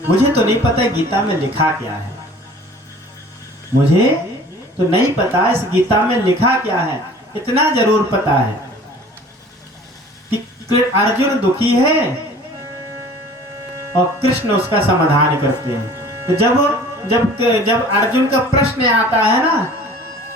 मुझे तो नहीं पता गीता में लिखा क्या है, मुझे तो नहीं पता इस गीता में लिखा क्या है। इतना जरूर पता है कि अर्जुन दुखी है और कृष्ण उसका समाधान करते हैं। तो जब अर्जुन का प्रश्न आता है ना,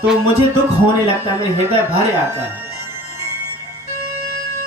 तो मुझे दुख होने लगता है, मेरे हृदय भर आता है।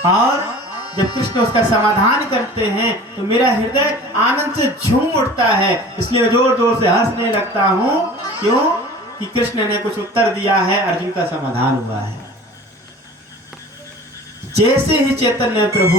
और जब कृष्ण उसका समाधान करते हैं तो मेरा हृदय आनंद से झूम उठता है, इसलिए जोर जोर से हंसने लगता हूं। क्यों? कि कृष्ण ने कुछ उत्तर दिया है, अर्जुन का समाधान हुआ है। जैसे ही चैतन्य प्रभु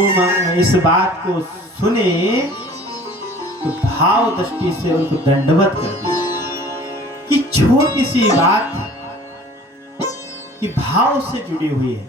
इस बात को सुने तो भाव दृष्टि से उनको दंडवत कर दिया कि छोटी सी बात कि भाव से जुड़ी हुई है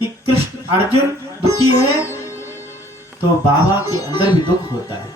कि कृष्ण अर्जुन दुखी है तो बाबा के अंदर भी दुख होता है।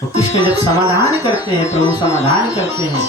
तो कृष्ण जब समाधान करते हैं, प्रभु समाधान करते हैं,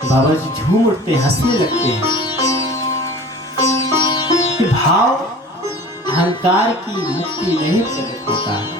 तो बाबा जी झूम उठते, हंसने लगते हैं कि भाव अहंकार की मुक्ति नहीं प्रकट होता है।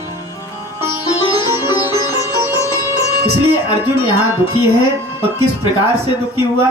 इसलिए अर्जुन यहां दुखी है। और किस प्रकार से दुखी हुआ?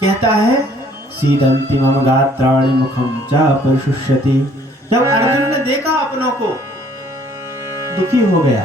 कहता है सीदंति मम गात्राणि मुखम च परिशुष्यति। जब अर्जुन ने देखा अपनों को, दुखी हो गया।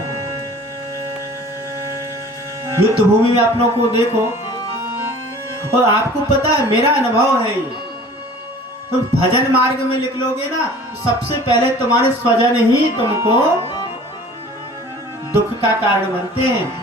युद्ध भूमि में अपनों को देखो, और आपको पता है, मेरा अनुभव है ये, तुम भजन मार्ग में निकलोगे ना, तो सबसे पहले तुम्हारे स्वजन ही तुमको दुख का कारण बनते हैं।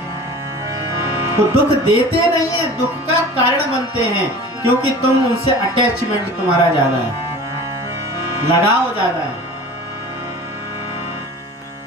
तो दुख देते नहीं है, दुख का कारण बनते हैं, क्योंकि तुम उनसे अटैचमेंट तुम्हारा ज्यादा है, लगाव ज्यादा है।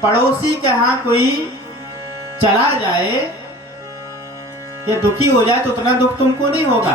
पड़ोसी के यहां कोई चला जाए या दुखी हो जाए तो उतना दुख तुमको नहीं होगा।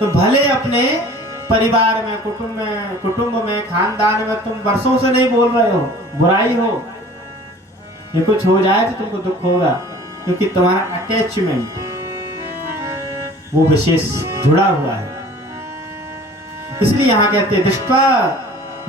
तो भले अपने परिवार में, कुटुंब में, खानदान में तुम वर्षों से नहीं बोल रहे हो, बुराई हो, ये कुछ हो जाए तो तुमको दुख होगा, क्योंकि तुम्हारा अटैचमेंट वो विशेष जुड़ा हुआ है। इसलिए यहां कहते हैं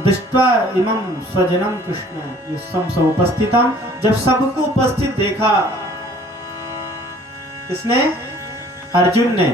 दृष्ट्वा इमं स्वजनम कृष्ण युष्म समुपस्थितम। जब सबको उपस्थित देखा, इसने अर्जुन ने,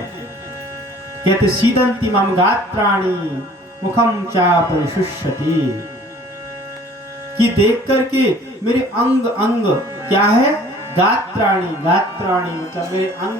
कहते सीदंति मम गात्राणि मुखम चा परिशुष्यति, कि देख करके मेरे अंग अंग क्या है, गात्राणि मतलब मेरे अंग।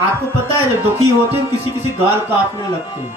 आपको पता है जब दुखी होते हैं किसी किसी गाल कांपने लगते हैं,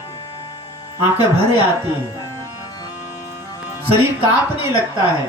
आंखें भरे आती हैं, शरीर कांपने लगता है।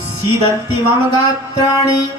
सीदंति मम गात्राणि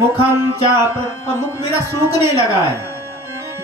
मुखम चाप, मुख मेरा सूखने लगा है।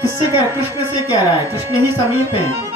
किससे कह, कृष्ण से कह रहा है, कृष्ण ही समीप है।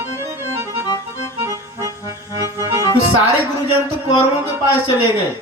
तो सारे गुरुजन तो कौरवों के पास चले गए,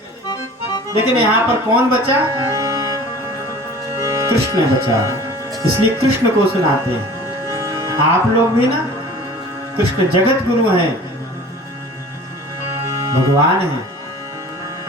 लेकिन यहाँ पर कौन बचा? कृष्ण बचा। इसलिए कृष्ण को सुनाते हैं। आप लोग भी ना, कृष्ण जगत गुरु हैं, भगवान हैं।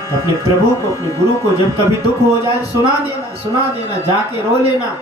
अपने प्रभु को, अपने गुरु को जब कभी दुख हो जाए सुना देना, जाके रो लेना,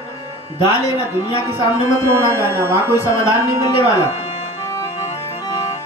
गा लेना। दुनिया के सामने मत रोना गाना, वहां कोई समाधान नहीं मिलने वाला।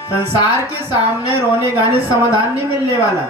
संसार के सामने रोने गाने समाधान नहीं मिलने वाला,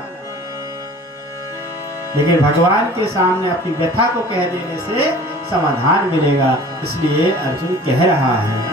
लेकिन भगवान के सामने अपनी व्यथा को कह देने से समाधान मिलेगा। इसलिए अर्जुन कह रहा है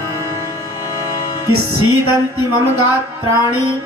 कि सीदंति मम गात्राणि,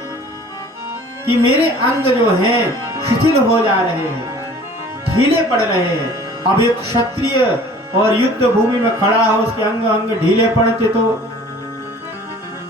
कि मेरे अंग जो हैं शिथिल हो जा रहे हैं, ढीले पड़ रहे हैं। अब एक क्षत्रिय और युद्ध भूमि में खड़ा हो, उसके अंग अंग ढीले पड़ते तो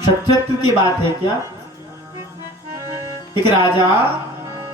क्षत्रित्व की बात है क्या? एक राजा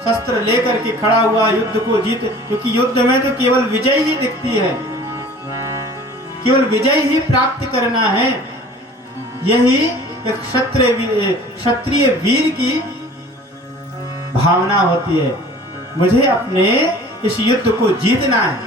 शस्त्र लेकर के खड़ा हुआ, युद्ध को जीत, क्योंकि युद्ध में तो केवल विजय ही दिखती है, केवल विजय ही प्राप्त करना है। यही एक क्षत्रिय वीर की भावना होती है, मुझे अपने इस युद्ध को जीतना है।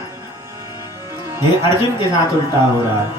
ये अर्जुन के साथ उल्टा हो रहा है।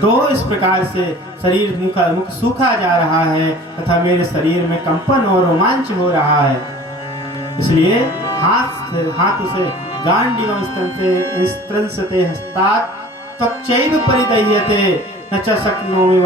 तो इस प्रकार से शरीर मुख सूखा जा रहा है, तथा मेरे शरीर में कंपन और रोमांच हो रहा है। इसलिए हाथ से गांडीवं स्त्रंसते हस्तात् त्वच्चैव परिदह्यते न च शक्नोमि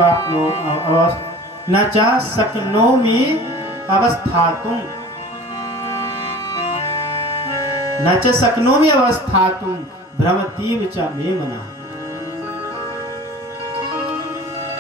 अवस्थातुं भ्रमतीव च मे मनः।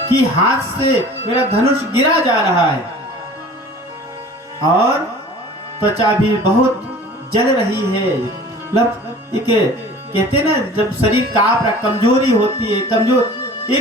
कि हाथ से मेरा धनुष गिरा जा रहा है और त्वचा भी बहुत जल रही है। कहते ना, जब शरीर कांप रहा, कमजोरी होती है,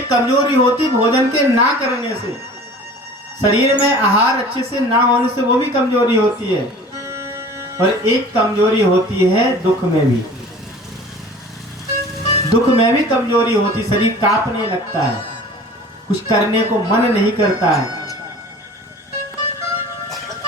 कमजोरी होती भोजन के ना करने से, शरीर में आहार अच्छे से ना होने से वो भी कमजोरी होती है। और एक कमजोरी होती है दुख में भी, कमजोरी होती, शरीर कांपने लगता है, कुछ करने को मन नहीं करता है।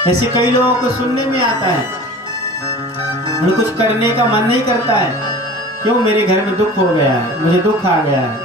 ऐसे कई लोगों को सुनने में आता है, उन्हें कुछ करने का मन नहीं करता है। क्यों? मेरे घर में दुख हो गया है, मुझे दुख आ गया है,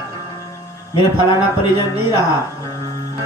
मेरा फलाना परिजन नहीं रहा,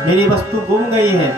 मेरी वस्तु गुम गई है,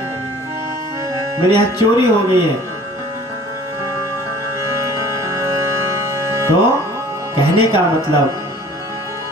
मेरे यहाँ चोरी हो गई है। तो कहने का मतलब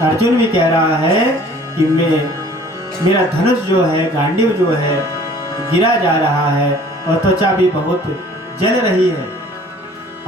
अर्जुन भी कह रहा है कि मेरा धनुष जो है, गांडीव जो है, गिरा जा रहा है और त्वचा भी बहुत जल रही है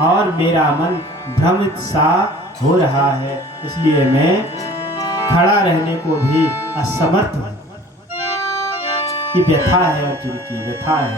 और मेरा मन भ्रमित सा हो रहा है, इसलिए मैं खड़ा रहने को भी असमर्थ हूँ। ये व्यथा है अर्जुन की, व्यथा है।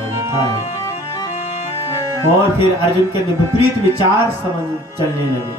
और फिर अर्जुन के विपरीत विचार समझ चलने लगे।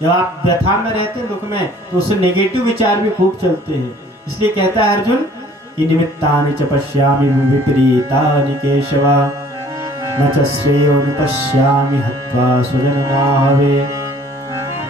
जब आप व्यथा में रहते हैं, दुख में, तो उससे नेगेटिव विचार भी खूब चलते हैं। इसलिए कहता है अर्जुन कि निमित्तानि च पश्यामि विपरीतानि केशव, न च श्रेयो निपश्यामि हत्वा स्वजनमाहवे।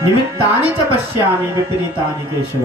निमित्तानि च पश्यामि विपरीतानि केशव।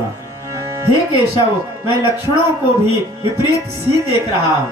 हे केशव, मैं लक्षणों को भी विपरीत सी देख रहा हूं।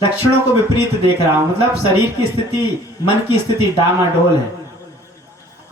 लक्षणों को विपरीत देख रहा हूं मतलब शरीर की स्थिति, मन की स्थिति डामाडोल है।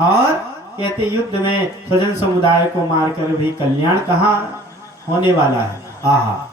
और कहते युद्ध में स्वजन समुदाय को मारकर भी कल्याण कहाँ होने वाला है। आहा,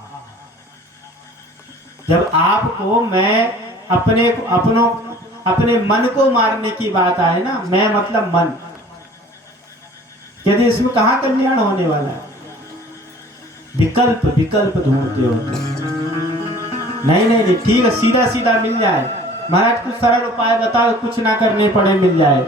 जब आपको मैं अपने मन को मारने की बात आए ना, मैं मतलब मन, कहते इसमें कहाँ कल्याण होने वाला है। विकल्प ढूंढते हो नहीं, ठीक है, सीधा सीधा मिल जाए। महाराज कुछ सरल उपाय बताओ, कुछ ना करने पड़े मिल जाए,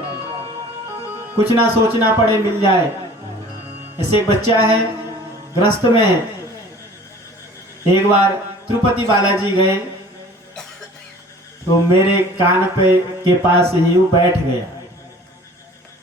कुछ ना सोचना पड़े मिल जाए। ऐसे एक बच्चा है, ग्रस्त में है। एक बार तिरुपति बालाजी गए तो मेरे कान पे के पास ही वो बैठ गया।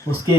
उसके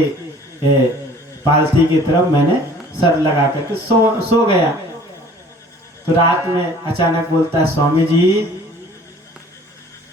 पालथी की तरफ मैंने सर लगा करके सो गया। तो रात में अचानक बोलता है, स्वामी जी।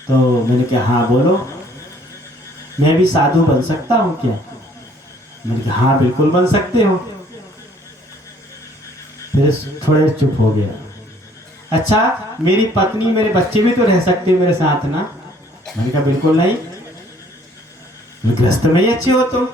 तो मैंने कहा हाँ बोलो, मैं भी साधु बन सकता हूँ क्या? मैंने कहा हाँ बिल्कुल बन सकते हो। फिर थोड़े चुप हो गया। अच्छा, मेरी पत्नी मेरे बच्चे भी तो रह सकते मेरे साथ ना? मैंने कहा बिल्कुल नहीं, गृहस्थ में ही अच्छे हो तुम।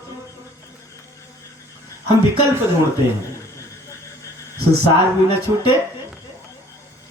हम विकल्प ढूंढते हैं, संसार भी न छूटे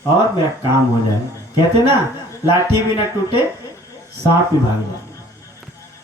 और मेरा काम हो जाए। कहते ना, लाठी भी न टूटे, सांप भी भाग जाए,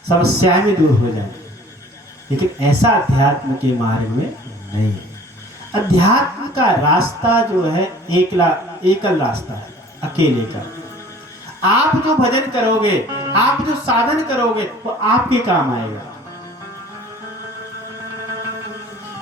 समस्याएं भी दूर हो जाए। लेकिन ऐसा अध्यात्म के मार्ग में नहीं है। अध्यात्म का रास्ता जो है एकल रास्ता है, अकेले का। आप जो भजन करोगे, आप जो साधन करोगे, वो आपके काम आएगा।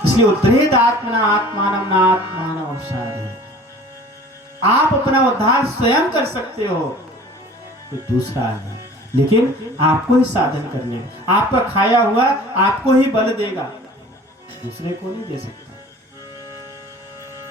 इसलिए उद्धरेत आत्मना आत्मानम न आत्मानम अवसादे। आप अपना उद्धार स्वयं कर सकते हो, कोई दूसरा नहीं। लेकिन आपको ही साधन करने, आपका खाया हुआ आपको ही बल देगा, दूसरे को नहीं दे सकता।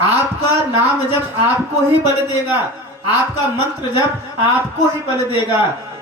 आपका नाम जब आपको ही बल देगा, आपका मंत्र जब आपको ही बल देगा,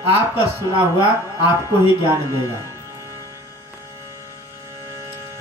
आपका सुना हुआ आपको ही ज्ञान देगा,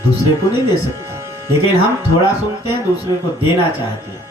दूसरे को नहीं दे सकता। लेकिन हम थोड़ा सुनते हैं, दूसरे को देना चाहते हैं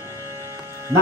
ना।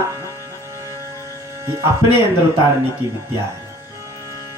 ये अपने अंदर उतारने की विद्या है।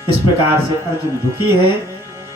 इस प्रकार से अर्जुन दुखी है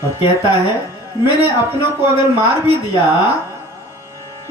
और कहता है, मैंने अपनों को अगर मार भी दिया,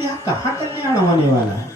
यह कहाँ कल्याण होने वाला है,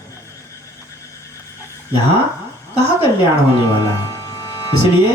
यहाँ कहाँ कल्याण होने वाला है। इसलिए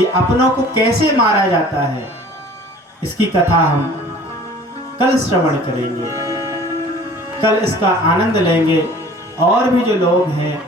ये अपनों को कैसे मारा जाता है, इसकी कथा हम कल श्रवण करेंगे, कल इसका आनंद लेंगे। और भी जो लोग हैं,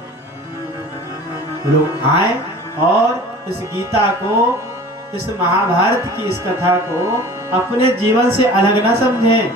लोग आए और इस गीता को, इस महाभारत की इस कथा को अपने जीवन से अलग ना समझें,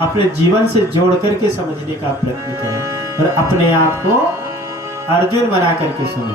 अपने जीवन से जोड़ करके समझने का प्रयत्न करें और अपने आप को अर्जुन बना करके सुने।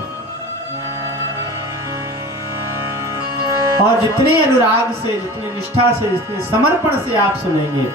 और जितने अनुराग से, जितनी निष्ठा से, जितने समर्पण से आप सुनेंगे,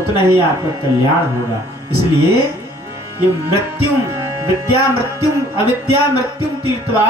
उतना ही आपका कल्याण होगा। इसलिए ये विद्या मृत्युम अविद्या मृत्युम तीर्थवा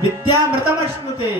विद्यामृतम अश्नुते।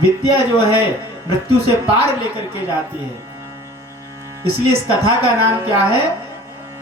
विद्या जो है मृत्यु से पार लेकर के जाती है। इसलिए इस कथा का नाम क्या है,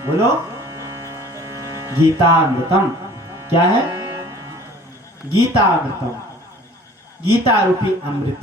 बोलो? गीतामृतम। क्या है? गीतामृतम, गीता रूपी अमृत।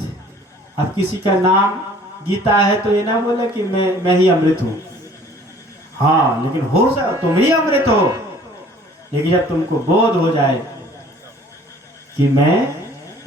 अब किसी का नाम गीता है तो ये ना बोले कि मैं ही अमृत हूं। हाँ, लेकिन हो सकता तुम ही अमृत हो, लेकिन जब तुमको बोध हो जाए कि मैं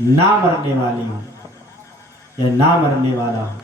ना मरने वाली हूं या ना मरने वाला हूं,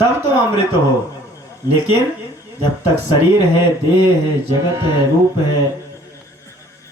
तब तुम अमृत हो। लेकिन जब तक शरीर है, देह है, जगत है, रूप है,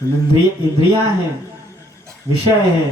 इंद्रियां हैं, विषय हैं,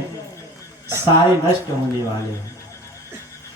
सारे नष्ट होने वाले हैं।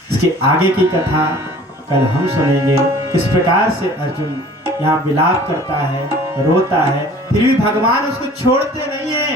इसके आगे की कथा कल हम सुनेंगे। किस प्रकार से अर्जुन यहाँ विलाप करता है, रोता है, फिर भी भगवान उसको छोड़ते नहीं है।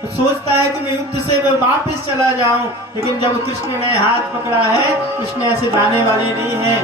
तो सोचता है कि मैं युद्ध से मैं वापस चला जाऊं, लेकिन जब कृष्ण ने हाथ पकड़ा है, कृष्ण ऐसे जाने वाले नहीं है।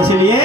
इसलिए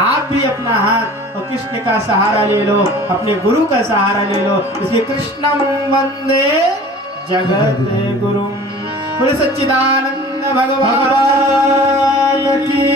आप भी अपना हाथ और कृष्ण का सहारा ले लो, अपने गुरु का सहारा ले लो। इसलिए कृष्णम वंदे जगत गुरु, बोले सच्चिदानंद भगवान की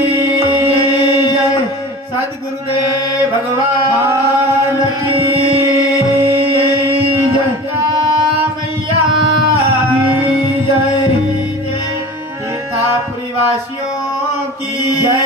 जय, सद्गुरुदेव भगवान की जय, मैया की जय, तीर्थापुरी वासियों की जय।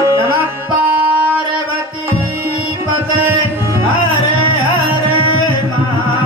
नमः पार्वती पते हरे हरे महादेव।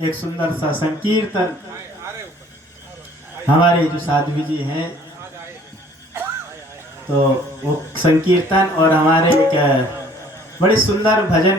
एक सुंदर सा संकीर्तन हमारे जो साध्वी जी हैं, तो वो संकीर्तन और हमारे एक बड़े सुंदर भजन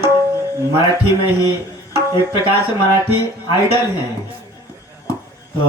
मराठी में ही, एक प्रकार से मराठी आइडल हैं। तो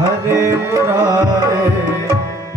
हरे मुरारे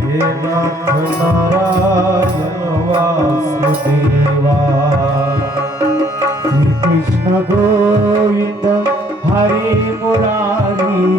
हे नाथ नारायण वासुदेवा श्री कृष्ण गोविंद हरे मुरारी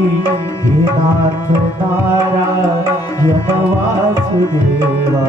हे नाथ नारायण वासुदेवा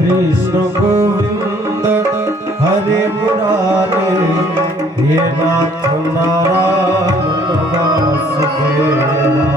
कृष्ण गोविंद हरे मुरारे हे नाथ नारायण वासुदेवा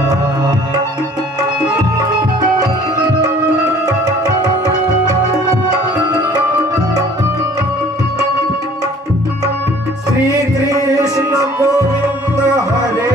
श्री कृष्ण गोविंद हरे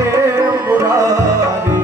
मुरारी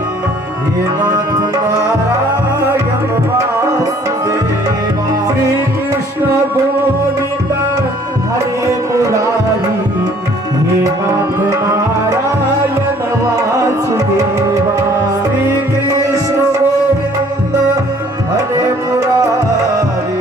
हे नाथ नारायण वासुदेवा श्री कृष्ण गोविंद हरे मुरारी हे नाथ नारायण वासुदेवा श्री कृष्ण गोविंद हरे मुरारी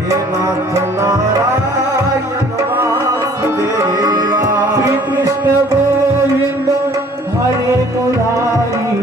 हे नाथ नारायण वासुदेवा श्री कृष्ण गोविंद हरे मुरारी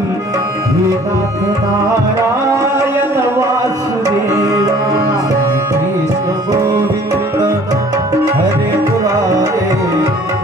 हे नाथ नारायण वासुदेवा श्री कृष्ण गोविंद हरे मुरारे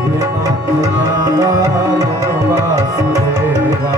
हे नाथ नारायण वासुदेवा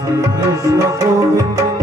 श्री कृष्ण गोविंद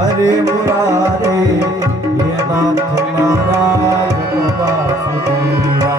हरे मुरारे हे नाथ नारायण वासुदेवा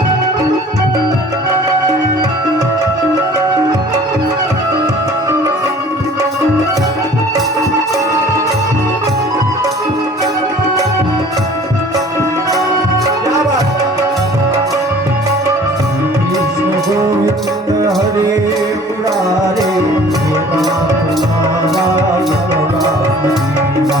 गोविंद हरे मुरारे हे नाथ नारायण वासुदेवा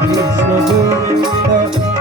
कृष्ण गोविंद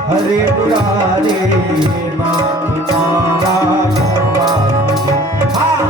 हरे मुरारे हे नाथ नारायण वासुदेवा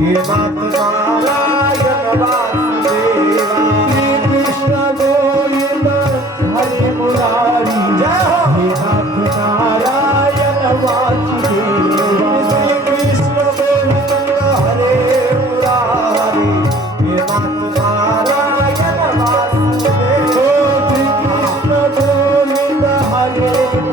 हे नाथ नारायण वासुदेवा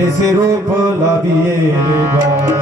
विरले से रूप लाविये रे बाबा,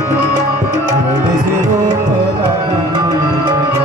विरले से रूप लाविये रे बाबा।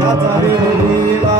त्याचा विरलेला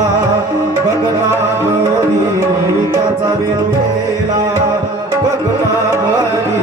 बगलावरी, त्याचा विरलेला बगलावरी,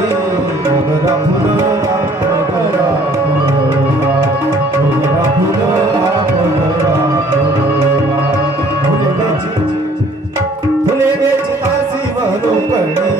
मोगरा फुलला, मोगरा फुलला, मोगरा फुलला, मोगरा फुलला। फुले वेचतासी वरून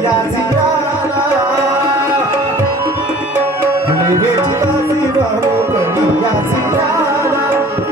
यासी आला, फुले वेचतासी वरून यासी आला,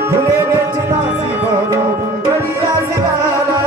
फुले वेचतासी वरून यासी आला।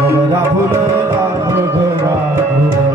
मोगरा फुलला, मोगरा फुलला,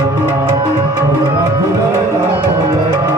मोगरा फुलला, मोगरा फुलला,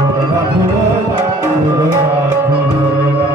मोगरा फुलला, मोगरा फुलला।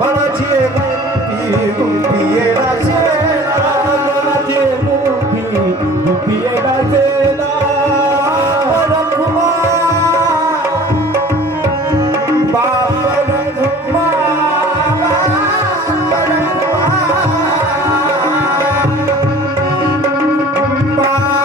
मनाची गुंपी गुंपी येला शेला, मनाची गुंपी गुंपी येला शेला। रघुमा बाप रघुमा, बाप रघुमा, बाप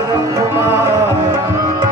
रघुमा,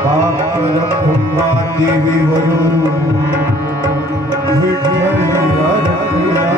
बाप रघुमा देवी वरून विठ्ठल रघुला।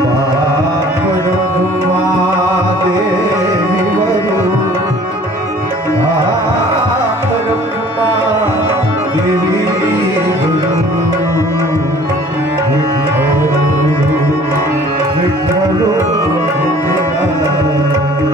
बाप रघुमा देवी वरून, बाप रघुमा देवी वरून, विठ्ठल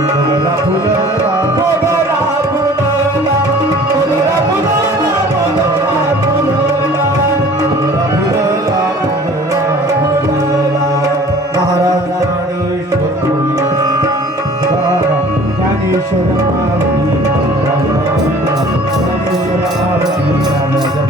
मोगरा फुलला, मोगरा फुलला, मोगरा फुलला, मोगरा फुलला, मोगरा फुलला, मोगरा फुलला। महाराज ज्ञानेश्वर बोली, ज्ञानेश्वर माऊली,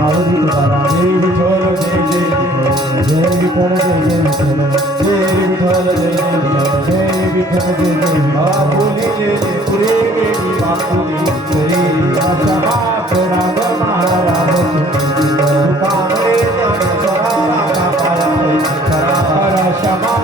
माऊली तुकाराम। जय विठ्ठल, जय विठ्ठल, जय विठ्ठल, जय जय बापुली लेले पुरे गेली, बापुली पुरे राजा बाप राग महाराज तुकामळे ज्ञानेश्वरा रागा पाया खरा क्षमा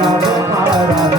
राग महाराज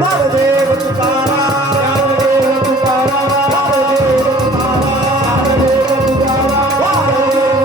नामदेव तुकाराम, नामदेव तुकाराम, नामदेव तुकाराम, नामदेव तुकाराम, नामदेव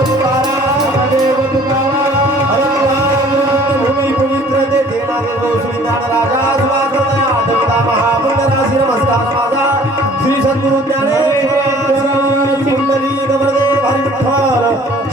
तुकाराम, नामदेव तुकाराम। भूमी पवित्र ते देणारे गोश्री ज्ञान राजा आदविला महामंडळासी नमस्कार माझा। श्री सद्गुरु ज्ञानेश्वर कुंडली गवळदेव हरी विठ्ठल,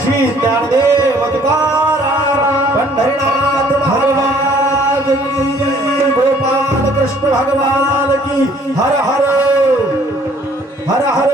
श्री ज्ञानदेव तुकाराम, पंढरीनाथ महाराज की, गोपाल कृष्ण भगवान की। हर हर हर हर